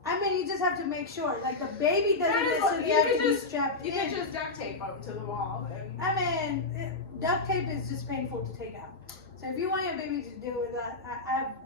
I mean, you just have to make sure, like the baby doesn't That is necessarily what- you have could to be just- strapped You in. can just duct tape them to the wall. And I mean, duct tape is just painful to take out. So if you want your baby to deal with that,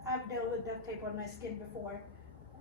I've dealt with duct tape on my skin before,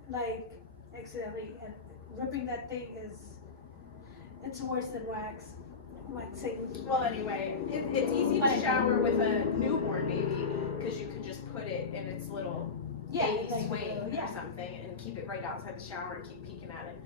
like accidentally, and ripping that thing it's worse than waxing. well, anyway, it's easy to shower with a newborn baby because you could just put it in its little baby like, swing yeah. or something and keep it right outside the shower and keep peeking at it.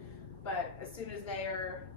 But as soon as they are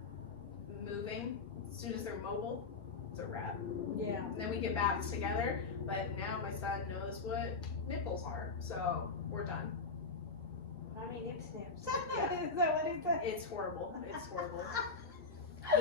moving, as soon as they're mobile, it's a wrap. Yeah. And then we get baths together, but now my son knows what nipples are, so we're done. Mommy nip snips. Yeah. Is that what he said? It's horrible. It's horrible.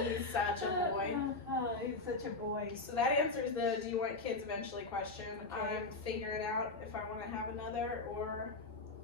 He's such a boy. Oh, he's such a boy. So that answers the do you want kids eventually question. Okay. I'm figuring out if I want to have another or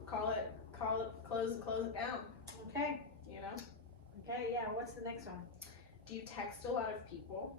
close it down. Okay. You know? Okay, yeah, what's the next one? Do you text a lot of people?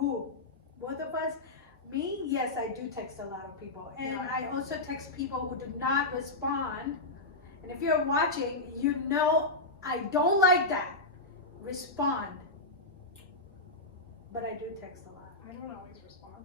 Who? Both of us? Me? Yes, I do text a lot of people. And Yeah. I also text people who do not respond. And if you're watching, you know I don't like that. Respond. But I do text a lot. I don't always respond.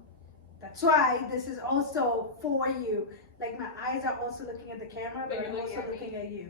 That's why this is also for you. Like my eyes are also looking at the camera, but But you're I'm looking also at me. looking at you.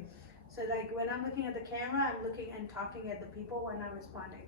So like when I'm looking at the camera, I'm looking and talking at the people when I'm responding.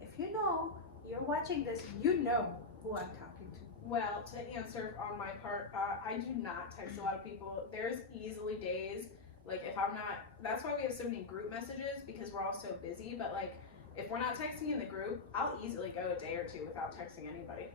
If you know you're watching this, you know who I'm talking to. Well, to answer on my part, I do not text a lot of people. There's easily days, like if I'm not, that's why we have so many group messages, because we're all so busy, but like, if we're not texting in the group, I'll easily go a day or two without texting anybody.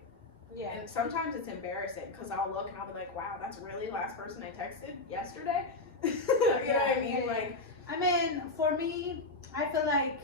Yeah. And sometimes it's embarrassing, because I'll look and I'll be like, wow, that's really the last person I texted yesterday? You know what I mean? Like, I mean, for me, I feel like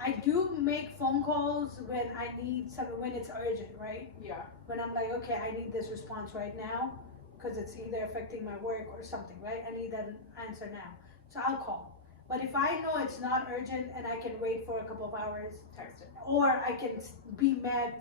I do make phone calls when I need something, when it's urgent, right? yeah. When I'm like, okay, I need this response right now because it's either affecting my work or something, right? I need that answer now. So I'll call. But if I know it's not urgent and I can wait for a couple of hours, Text it. or I can be mad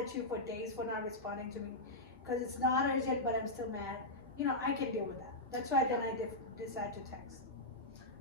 at you for days for not responding to me because it's not urgent, but I'm still mad. You know, I can deal with that. That's why then I decide to text.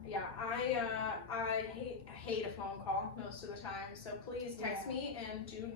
Yeah, I hate a phone call most of the time. So please text me, and do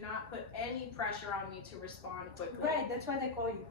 not put any pressure on me to respond quickly. Right, that's why they call you.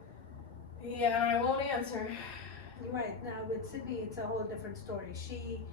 Yeah, I won't answer. Right, now with Sydney, it's a whole different story. She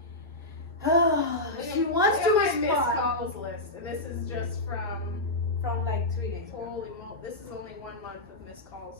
wants to Look at my respond. missed calls list, and this is just from like 3 days ago. holy moly. This is only 1 month of missed calls.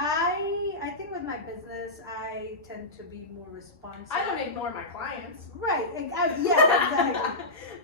I think with my business, I tend to be more responsive. I don't ignore my clients. Right, yeah, exactly.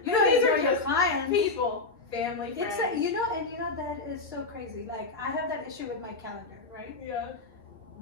You don't These ignore are your just clients. people, family, friends. It's you know that is so crazy. Like I have that issue with my calendar, right? Yeah.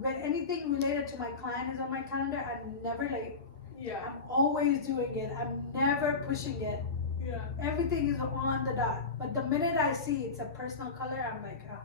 When anything related to my client is on my calendar, I'm never late. Yeah. I'm always doing it. I'm never pushing it. Yeah. Everything is on the dot. But the minute I see it's a personal color, I'm like, oh,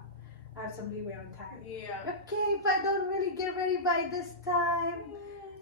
I have some leeway on time. Yeah. Okay, if I don't really get ready by this time,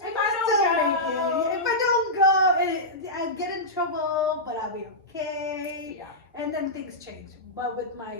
If I don't go. If I don't go, I get in trouble, but I'll be okay. Yeah. And then things change. But with my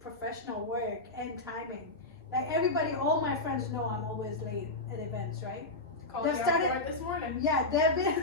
professional work and timing, like everybody, all my friends know I'm always late at events, right? Called They've you started- out for it this morning. Yeah, they've been.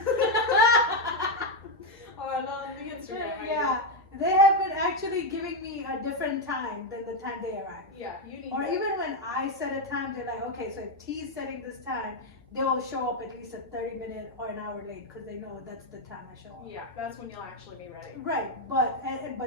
On the Instagram. Yeah, they have been actually giving me a different time than the time they arrive. Yeah, you need Or that. even when I set a time, they're like, okay, so if T's setting this time, they will show up at least a 30-minute or an hour late because they know that's the time I show up. Yeah, that's when you'll actually be ready. Right, but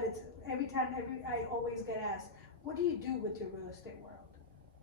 it's every time I always get asked, what do you do with your real estate world?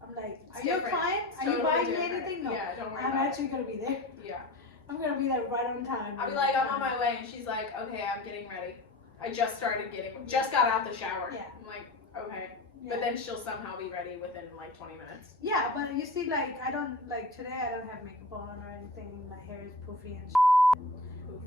I'm like, It's are you a different. client? It's Are you totally buying me different. anything? No. Yeah, don't worry I'm about actually gonna be there. it. Yeah. I'm gonna be there right on time. I'll be like, I'm on my way, and she's like, okay, I'm getting ready. I just got out the shower. Yeah. I'm like, okay. Yeah. But then she'll somehow be ready within like 20 minutes. Yeah, but you see, like, I don't, like, today I don't have makeup on or anything. My hair is poofy and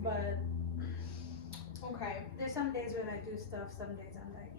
but Okay. there's some days when I do stuff, some days I'm like,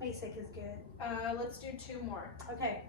basic is good. Let's do 2 more. Okay.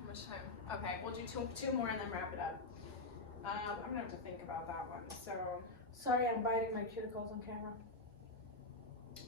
How much time? Okay, we'll do two more and then wrap it up. I'm gonna have to think about that one. So, Sorry, I'm biting my cuticles on camera.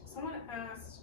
someone asked,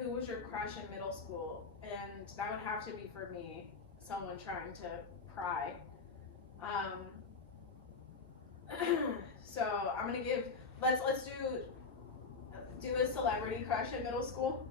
who was your crush in middle school? And that would have to be for me, someone trying to pry. So I'm gonna give, let's do a celebrity crush in middle school.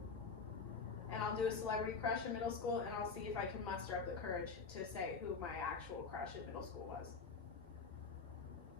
And I'll do a celebrity crush in middle school, and I'll see if I can muster up the courage to say who my actual crush in middle school was.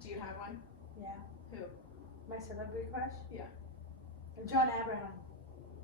Do you have one? Yeah. Who? My celebrity crush? Yeah. John Abraham.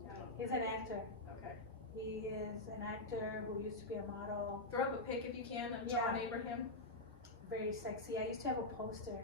Oh, He's an actor. okay. He is an actor who used to be a model. Throw up a pic if you can of John Abraham. Very sexy. I used to have a poster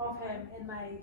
of him in my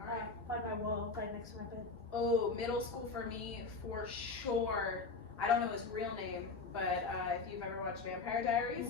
Alright. on my wall right next to my bed. Oh, middle school for me, for sure. I don't know his real name, but if you've ever watched Vampire Diaries,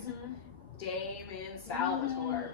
Damon Salvatore.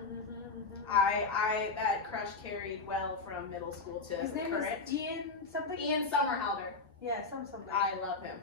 I that crush carried well from middle school to His name current. is Ian something? Ian Somerhalder. Yeah, something. I love him.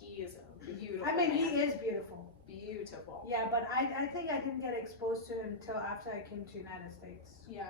He is beautiful. I mean, man. he is beautiful. beautiful. Yeah, but I think I didn't get exposed to him until after I came to United States. Yeah.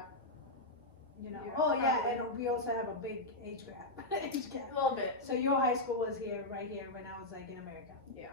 You know. Yeah, Oh yeah, probably. and we also have a big age gap. age gap. A little bit. So your high school was here, right here, when I was like in America. Yeah.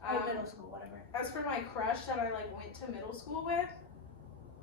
Or middle school, whatever. As for my crush that I like went to middle school with,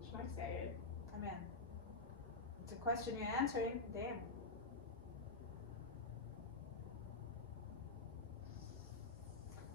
should I say it? I mean, it's a question you're answering. Damn.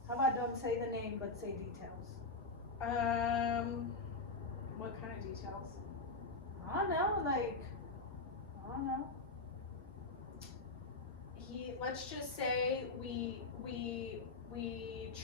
How about don't say the name but say details? What kind of details? I don't know, like, I don't know. Let's just say we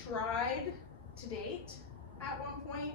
tried to date at one point,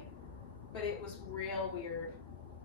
but it was real weird.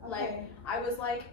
Like, Okay. I was like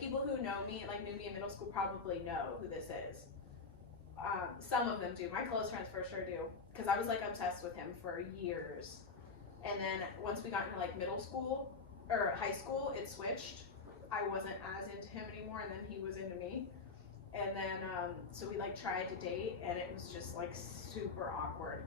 people who know me, like knew me in middle school, probably know who this is. Some of them do. My close friends for sure do, because I was like obsessed with him for years. And then once we got into like middle school or high school, it switched. I wasn't as into him anymore, and then he was into me. And then so we like tried to date, and it was just like super awkward.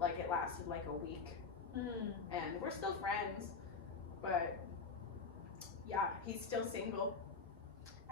Like it lasted like a week, and we're still friends, but yeah, he's still single.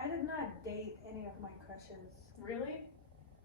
I did not date any of my crushes. Really?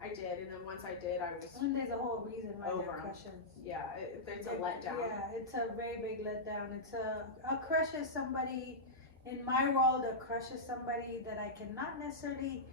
I did, and then once I did, I was I mean, there's a whole reason why Over they're 'em. crushes. yeah. There's a letdown. Yeah, it's a very big letdown. It's a crush is somebody, in my world, a crush is somebody that I cannot necessarily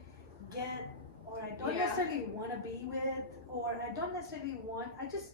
get, or I don't Yeah. necessarily want to be with, or I don't necessarily want. I just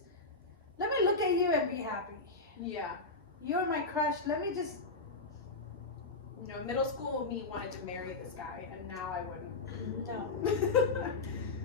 let me look at you and be happy. Yeah. You're my crush. Let me just. You know, middle school me wanted to marry this guy, and now I wouldn't. No.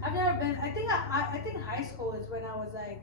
I've never been. I think high school is when I was like,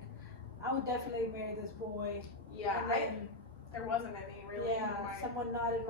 I would definitely marry this boy. Yeah, And then, there wasn't any really. yeah, in my- someone not in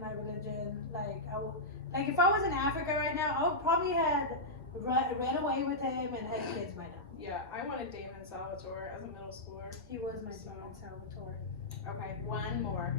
my religion. Like I would, like if I was in Africa right now, I would probably had ran away with him and had kids by now. Yeah, I wanted Damon Salvatore as a middle schooler. He was my So- Damon Salvatore. Okay, one more.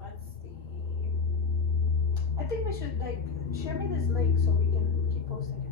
Let's see. I think we should like share me this link so we can keep posting it.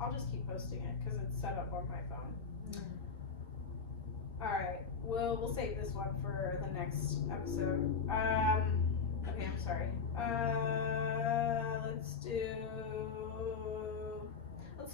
I'll just keep posting it because it's set up on my phone. Mm. All right, we'll save this one for the next episode. Okay, I'm sorry. Let's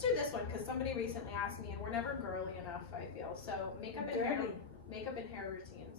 do this one because somebody recently asked me, and we're never girly enough. I feel so. Makeup and hair routines.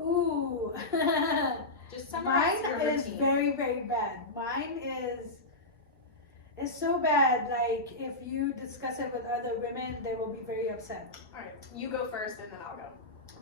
Ooh. Just summarize Mine your is routine. very, very bad. Mine is so bad. Like if you discuss it with other women, they will be very upset. All right, you go first, and then I'll go.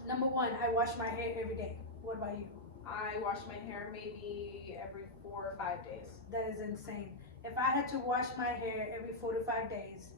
Number one, I wash my hair every day. What about you? I wash my hair maybe every 4 or 5 days. That is insane. If I had to wash my hair every 4 to 5 days,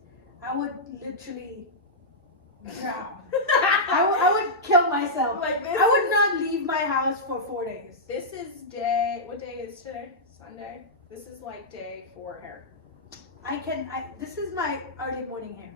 I would literally drown. I would kill myself. Like this. I would not leave my house for 4 days. This is what day is today? Sunday. This is like day 4 hair. This is my early morning hair.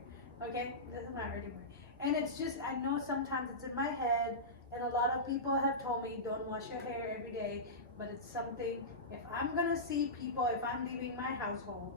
Okay? This is my early morning. And it's just, I know sometimes it's in my head, and a lot of people have told me don't wash your hair every day, but it's something, if I'm gonna see people, if I'm leaving my household,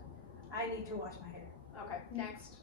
I need to wash my hair. Okay, next.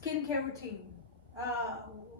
Skincare routine.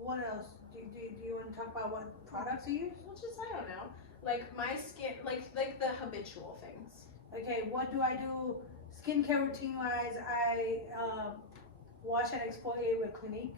What else? Do you want to talk about what products you use? Well, just, I don't know. Like my skin, like the habitual things. Okay, what do I do? Skincare routine wise, I wash and exfoliate with Clinique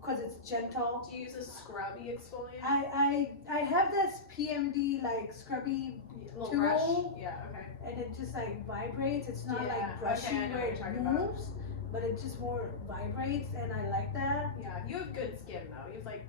because it's gentle. Do you use a scrubby exfoliant? I have this PMD like scrubby Little tool, brush? Yeah, okay. and it just like vibrates. It's not Yeah, like brushy okay, I know where what it you're talking about. moves, but it just more vibrates, and I like that. Yeah, you have good skin though. You have like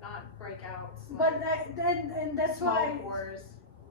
not breakouts. But and that's small why pores.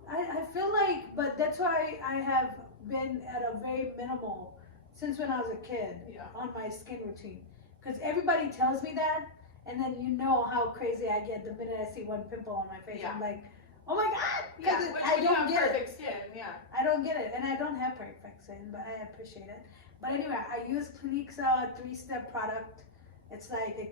I feel like, but that's why I have been at a very minimal since when I was a kid Yeah. on my skin routine. Because everybody tells me that, and then you know how crazy I get the minute I see one pimple on my face. Yeah. I'm like, oh my god! Yeah, Because which I when you don't have get it. perfect skin. Yeah. I don't get it, and I don't have perfect skin, but I appreciate it. But anyway, I use Clinique's 3-step product. It's like it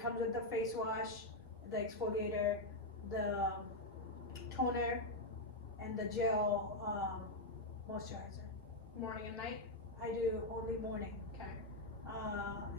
comes with the face wash, the exfoliator, the toner, and the gel moisturizer. Morning and night. I do only morning. Okay.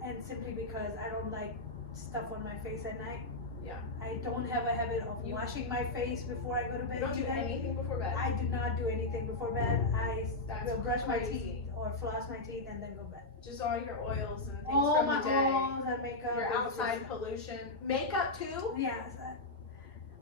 and simply because I don't like stuff on my face at night. Yeah. I don't have a habit of washing my face before I go to bed. You don't do anything before bed? I do not do anything before bed. I will brush my crazy. teeth or floss my teeth and then go to bed. Just all your oils and things All from my the day. oils and makeup. Your outside pollution. Makeup too? Yes.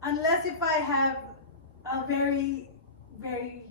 Unless if I have a very, very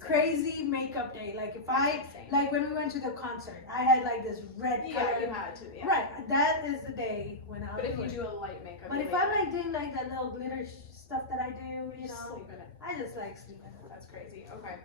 crazy makeup day. Like if like when we went to the concert, I had like this red color. Yeah, you had to, yeah. Right, that is the day when I'll But if you do a light makeup. But if I'm like doing like that little glitter stuff that I do, you know. Sleep in it. I just like sleeping. That's crazy, okay.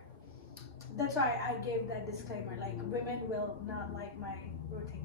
That's why I gave that disclaimer, like women will not like my routine.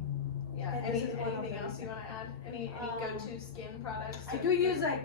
Yeah, anything else you want to add? Any go-to skin products? I do use like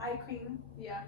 eye cream. Yeah.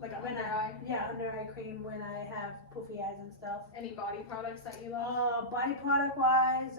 Like when under eye? Yeah, under eye cream when I have poofy eyes and stuff. Any body products that you love? Body product wise,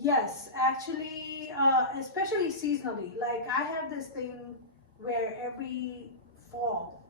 yes, actually, especially seasonally. Like I have this thing where every fall,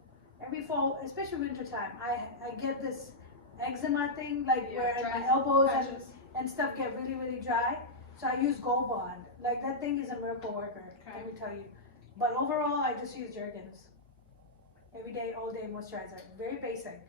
especially winter time, I get this eczema thing, like where my elbows and stuff get really, really dry. So I use Gold Bond. Like that thing is a miracle worker, let me tell you. But overall, I just use Jergens. Every day, all day moisturizer. Very basic.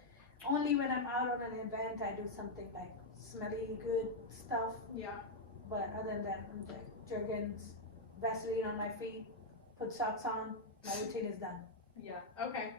Only when I'm out on an event, I do something like smelly good stuff. Yeah. But other than that, Jergens, Vaseline on my feet, put socks on, my routine is done. Yeah, okay.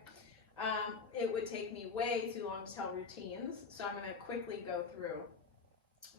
It would take me way too long to tell routines, so I'm going to quickly go through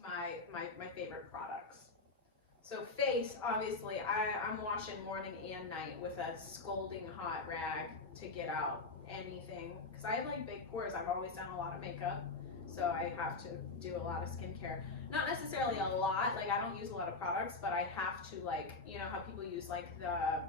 my favorite products. So face, obviously, I'm washing morning and night with a scalding hot rag to get out anything, because I have like big pores. I've always done a lot of makeup, so I have to do a lot of skincare. Not necessarily a lot, like I don't use a lot of products, but I have to, like, you know how people use like the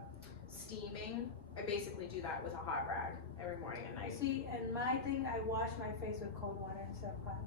steaming? I basically do that with a hot rag every morning and night. See, and my thing, I wash my face with cold water instead of hot.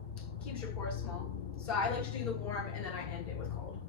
Keeps your pores small. So I like to do the warm and then I end it with cold.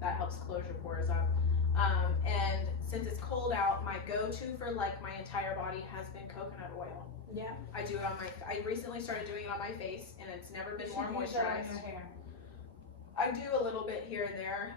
That helps close your pores up. And since it's cold out, my go-to for like my entire body has been coconut oil. Yeah. I do it on I recently started doing it on my face, and it's never been more moisturized. On your hair. I do a little bit here and there,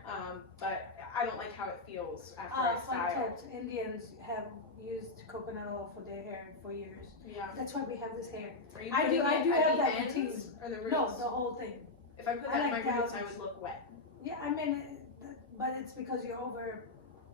but I don't like how it feels after I style. Indians have used coconut oil for their hair for years. Yeah. That's why we have this hair. Are you I do have that routine. Or the roots? No, the whole thing. If I put that in my roots, I would look wet. Yeah, I mean, but it's because you're over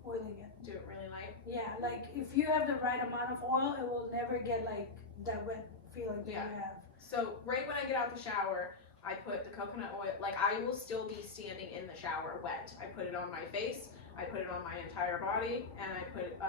oiling it. Do it really light? Yeah, like if you have the right amount of oil, it will never get like that wet feeling that you have. So right when I get out the shower, I put the coconut oil, like I will still be standing in the shower wet. I put it on my face, I put it on my entire body, and I put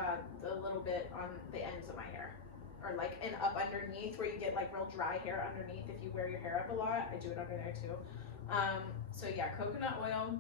the little bit on the ends of my hair. Or like, and up underneath where you get like real dry hair underneath if you wear your hair up a lot. I do it under there too. So yeah, coconut oil.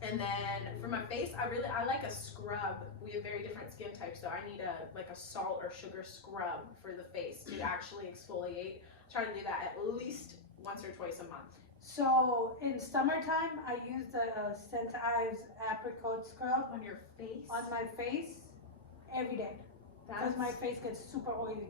And then for my face, I like a scrub. We have very different skin types, so I need like a salt or sugar scrub for the face to actually exfoliate. Try to do that at least once or twice a month. So in summertime, I use the St. Ives apricot scrub on your face. On my face every day, because my face gets super oily,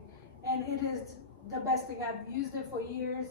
and it is the best thing. I've used it for years.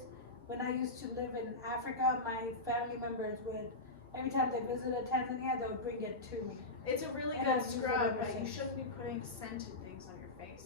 When I used to live in Africa, my family members would, every time they visited Tanzania, they would bring it to me. It's a really good scrub, but you shouldn't be putting scented things on your face.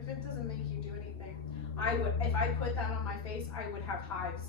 If it doesn't make you do anything. If I put that on my face, I would have hives.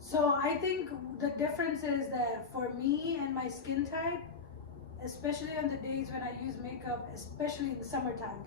So I think the difference is that for me and my skin type, especially on the days when I use makeup, especially in the summertime,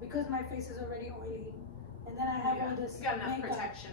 because my face is already oily, and then I have all this you got enough makeup, protection.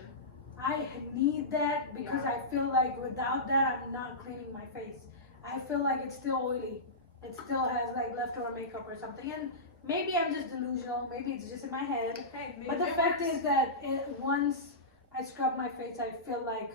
I need that because I feel like without that, I'm not cleaning my face. I feel like it's still oily. It still has like leftover makeup or something, and maybe I'm just delusional. Maybe it's just in my head. Hey, but the fact is that once I scrub my face, I feel like,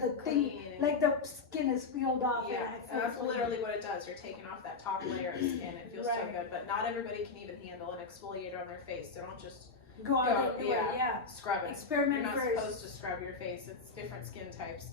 the thing, like the skin is peeled off. Yeah, and that's literally what it does. You're taking off that top layer of skin. It feels so good, but not everybody can even handle an exfoliator on their face. So don't just go out there, scrub it. Experiment You're not supposed to scrub your face. It's different skin types.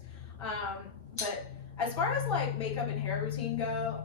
But as far as like makeup and hair routine go,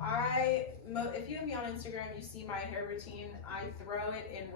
if you have me on Instagram, you see my hair routine. I throw it in,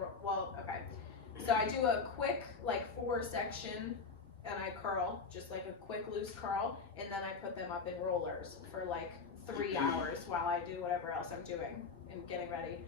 so I do a quick like 4-section and I curl, just like a quick loose curl, and then I put them up in rollers for like 3 hours while I do whatever else I'm doing and getting ready.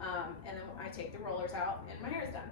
And then I take the rollers out and my hair is done.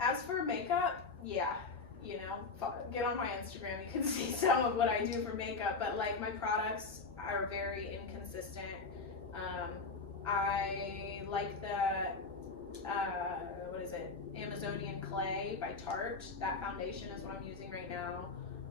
As for makeup, yeah, you know, get on my Instagram, you can see some of what I do for makeup, but like my products are very inconsistent. I like the what is it, Amazonian Clay by Tarte. That foundation is what I'm using right now.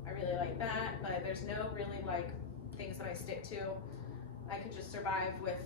I really like that, but there's no really like things that I stick to. I could just survive with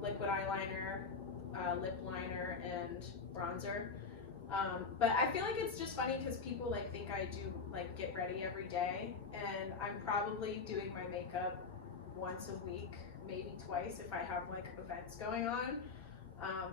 liquid eyeliner, lip liner, and bronzer. But I feel like it's just funny because people like think I do like get ready every day, and I'm probably doing my makeup once a week, maybe twice if I have like events going on.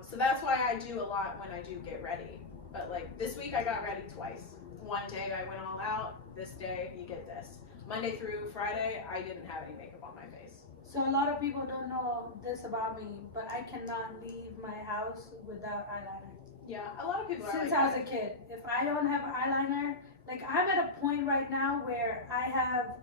So that's why I do a lot when I do get ready. But like this week I got ready twice. One day I went all out, this day you get this. Monday through Friday I didn't have any makeup on my face. So a lot of people don't know this about me, but I cannot leave my house without eyeliner. Yeah, a lot of people are Since like I was a kid. If I don't have eyeliner, like I'm at a point right now where I have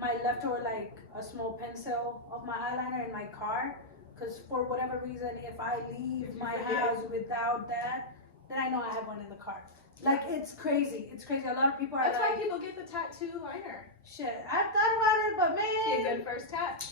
my leftover, like a small pencil of my eyeliner in my car. Because for whatever reason, if I leave my house without that, then I know I have one in the car. Like, it's crazy. It's crazy. A lot of people are That's like, why people get the tattoo liner. shit, I thought about it, but man. Be a good first tat.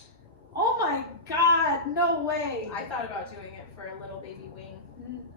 Oh my God, no way. I thought about doing it for a little baby wing.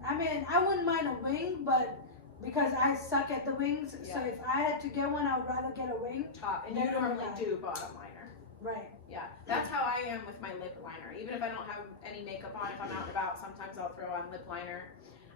I mean, I wouldn't mind a wing, but because I suck at the wings, so if I had to get one, I would rather get a wing. Top, and you normally do bottom liner. Right. Yeah, that's how I am with my lip liner. Even if I don't have any makeup on, if I'm out and about, sometimes I'll throw on lip liner.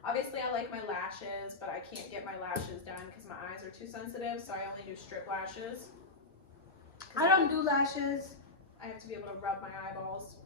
Obviously, I like my lashes, but I can't get my lashes done because my eyes are too sensitive, so I only do strip lashes. I don't do lashes. I have to be able to rub my eyeballs.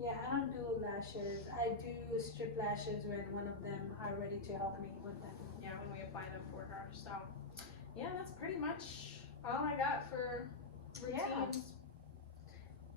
Yeah, I don't do lashes. I do strip lashes when one of them are ready to help me with them. Yeah, when we apply them for her. So, yeah, that's pretty much all I got for routines.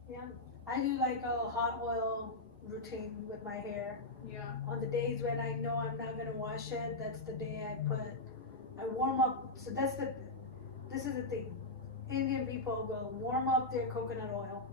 Yeah, I do like a hot oil routine with my hair. Yeah. On the days when I know I'm not gonna wash it, that's the day I warm up. So this is the thing. Indian people will warm up their coconut oil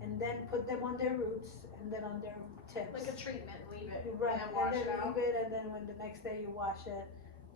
and then put them on their roots and then on their tips. Like a treatment, leave it, right, and then wash it out. Leave it, and then when the next day you wash it,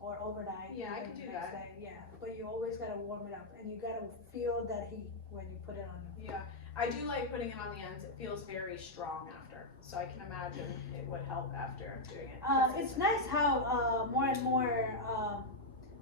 or overnight. Yeah, I could do that. Day, yeah, but you always gotta warm it up, and you gotta feel that heat when you put it on. Yeah, I do like putting it on the ends. It feels very strong after, so I can imagine it would help after doing it. It's nice how more and more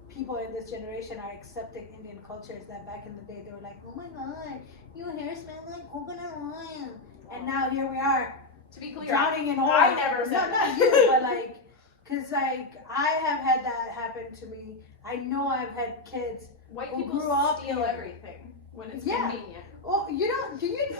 people in this generation are accepting Indian cultures that back in the day they were like, oh my God, your hair smells like coconut oil. And now here we are, to be clear, drowning in oil. I never said that. Not you, but like, cause like I have had that happen to me. I know I've had kids White who people grew up steal here. everything when it's convenient. Oh, you know, do you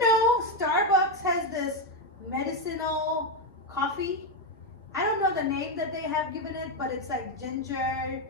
know Starbucks has this medicinal coffee? I don't know the name that they have given it, but it's like ginger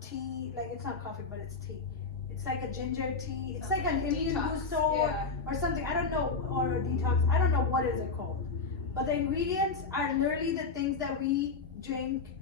tea. Like it's not coffee, but it's tea. It's like a ginger tea. It's like an immune booster or something. I don't know, or a detox. I don't know what is it called. But the ingredients are literally the things that we drink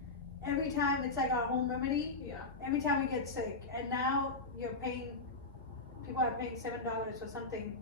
every time. It's like our home remedy. Yeah. Every time we get sick, and now people are paying $7 for something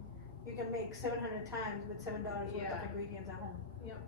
you can make 700 times with $7 worth of ingredients at home. Yep.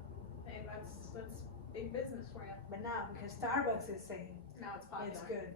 Hey, that's big business for you. But now, because Starbucks is saying now it's popular. it's good.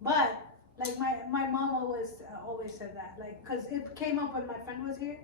But like my mom always said that, like, because it came up when my friend was here,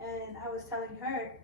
and I was telling her,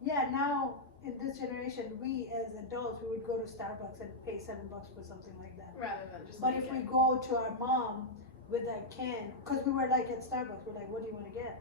yeah, now in this generation, we as adults, we would go to Starbucks and pay $7 for something like that. Rather than just. But if we go to our mom with that can, because we were like at Starbucks, we're like, what do you want to get?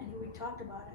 And we talked about it.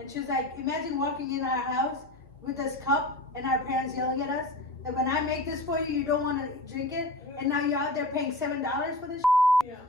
And she was like, imagine walking in our house with this cup and our parents yelling at us that when I make this for you, you don't want to drink it, and now you're out there paying $7 for this. Yeah.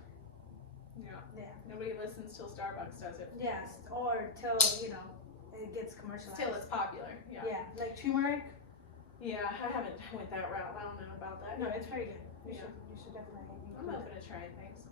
Nobody listens till Starbucks does it. Yes, or till it gets commercialized. Till it's popular. Yeah. Yeah, like turmeric. Yeah, I haven't went that route. I don't know about that. No, it's very good. You should definitely. I'm open to trying things.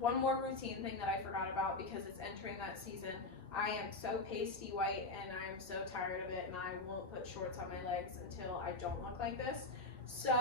One more routine thing that I forgot about because it's entering that season. I am so pasty white and I'm so tired of it, and I won't put shorts on my legs until I don't look like this. So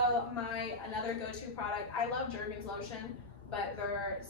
another go-to product, I love Jergens lotion, but their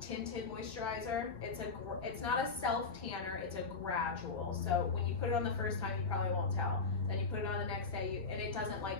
tinted moisturizer, it's not a self tanner, it's a gradual. So when you put it on the first time, you probably won't tell. Then you put it on the next day, and it doesn't like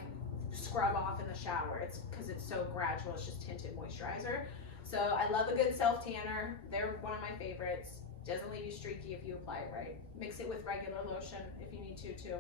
scrub off in the shower. It's because it's so gradual. It's just tinted moisturizer. So I love a good self tanner. They're one of my favorites. Doesn't leave you streaky if you apply it right. Mix it with regular lotion if you need to too.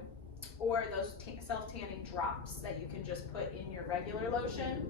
Or those self tanning drops that you can just put in your regular lotion.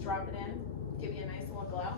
Drop it in, give you a nice little glow.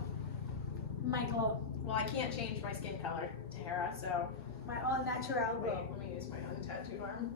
My glow. Well, I can't change my skin color, Tahera, so. My all natural glow. Wait, let me use my untattooed arm.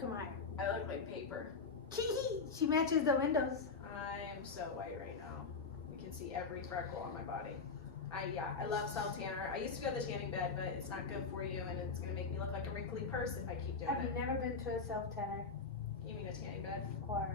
Come on. I look like paper. She matches the windows. I am so white right now. You can see every freckle on my body. I love self tanner. I used to go to the tanning bed, but it's not good for you, and it's gonna make me look like a wrinkly purse if I keep doing Have it. you never been to a self tanner? You mean a tanning bed? Or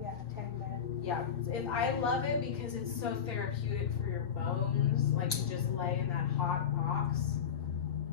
yeah, a tanning bed. Yeah, I love it because it's so therapeutic for your bones, like to just lay in that hot box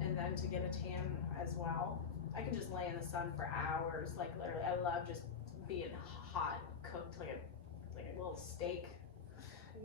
and then to get a tan as well. I can just lay in the sun for hours, like literally. I love just being hot, cooked like a little steak.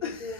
You do.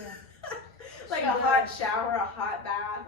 Like a hot shower, a hot bath.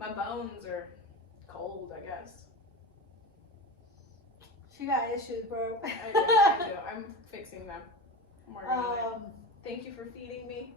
My bones are cold, I guess. She got issues, bro. I do. I'm fixing them. I'm working on it. Thank you for feeding me.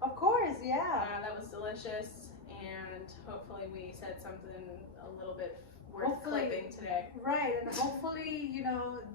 Of course, yeah. That was delicious, and hopefully we said something a little bit worth clipping today. Right, and hopefully,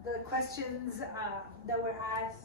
the questions that were asked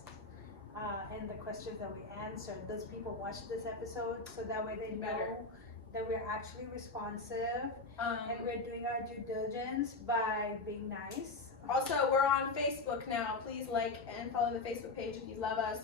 and the questions that we answered, those people watch this episode, so that way they know that we're actually responsive and we're doing our due diligence by being nice. Also, we're on Facebook now. Please like and follow the Facebook page if you love us.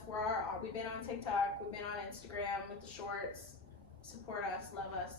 We've been on TikTok. We've been on Instagram with the shorts. Support us. Love us.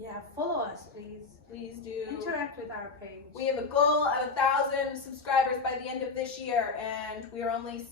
Yeah, follow us, please. Please do. Interact with our page. We have a goal of 1,000 subscribers by the end of this year, and we are only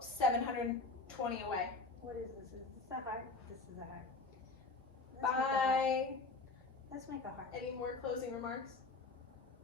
720 away. What is this? Is this a heart? This is a heart. Bye. Let's make a heart. Any more closing remarks?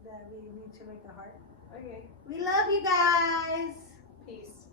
That we need to make a heart. Okay. We love you guys. Peace.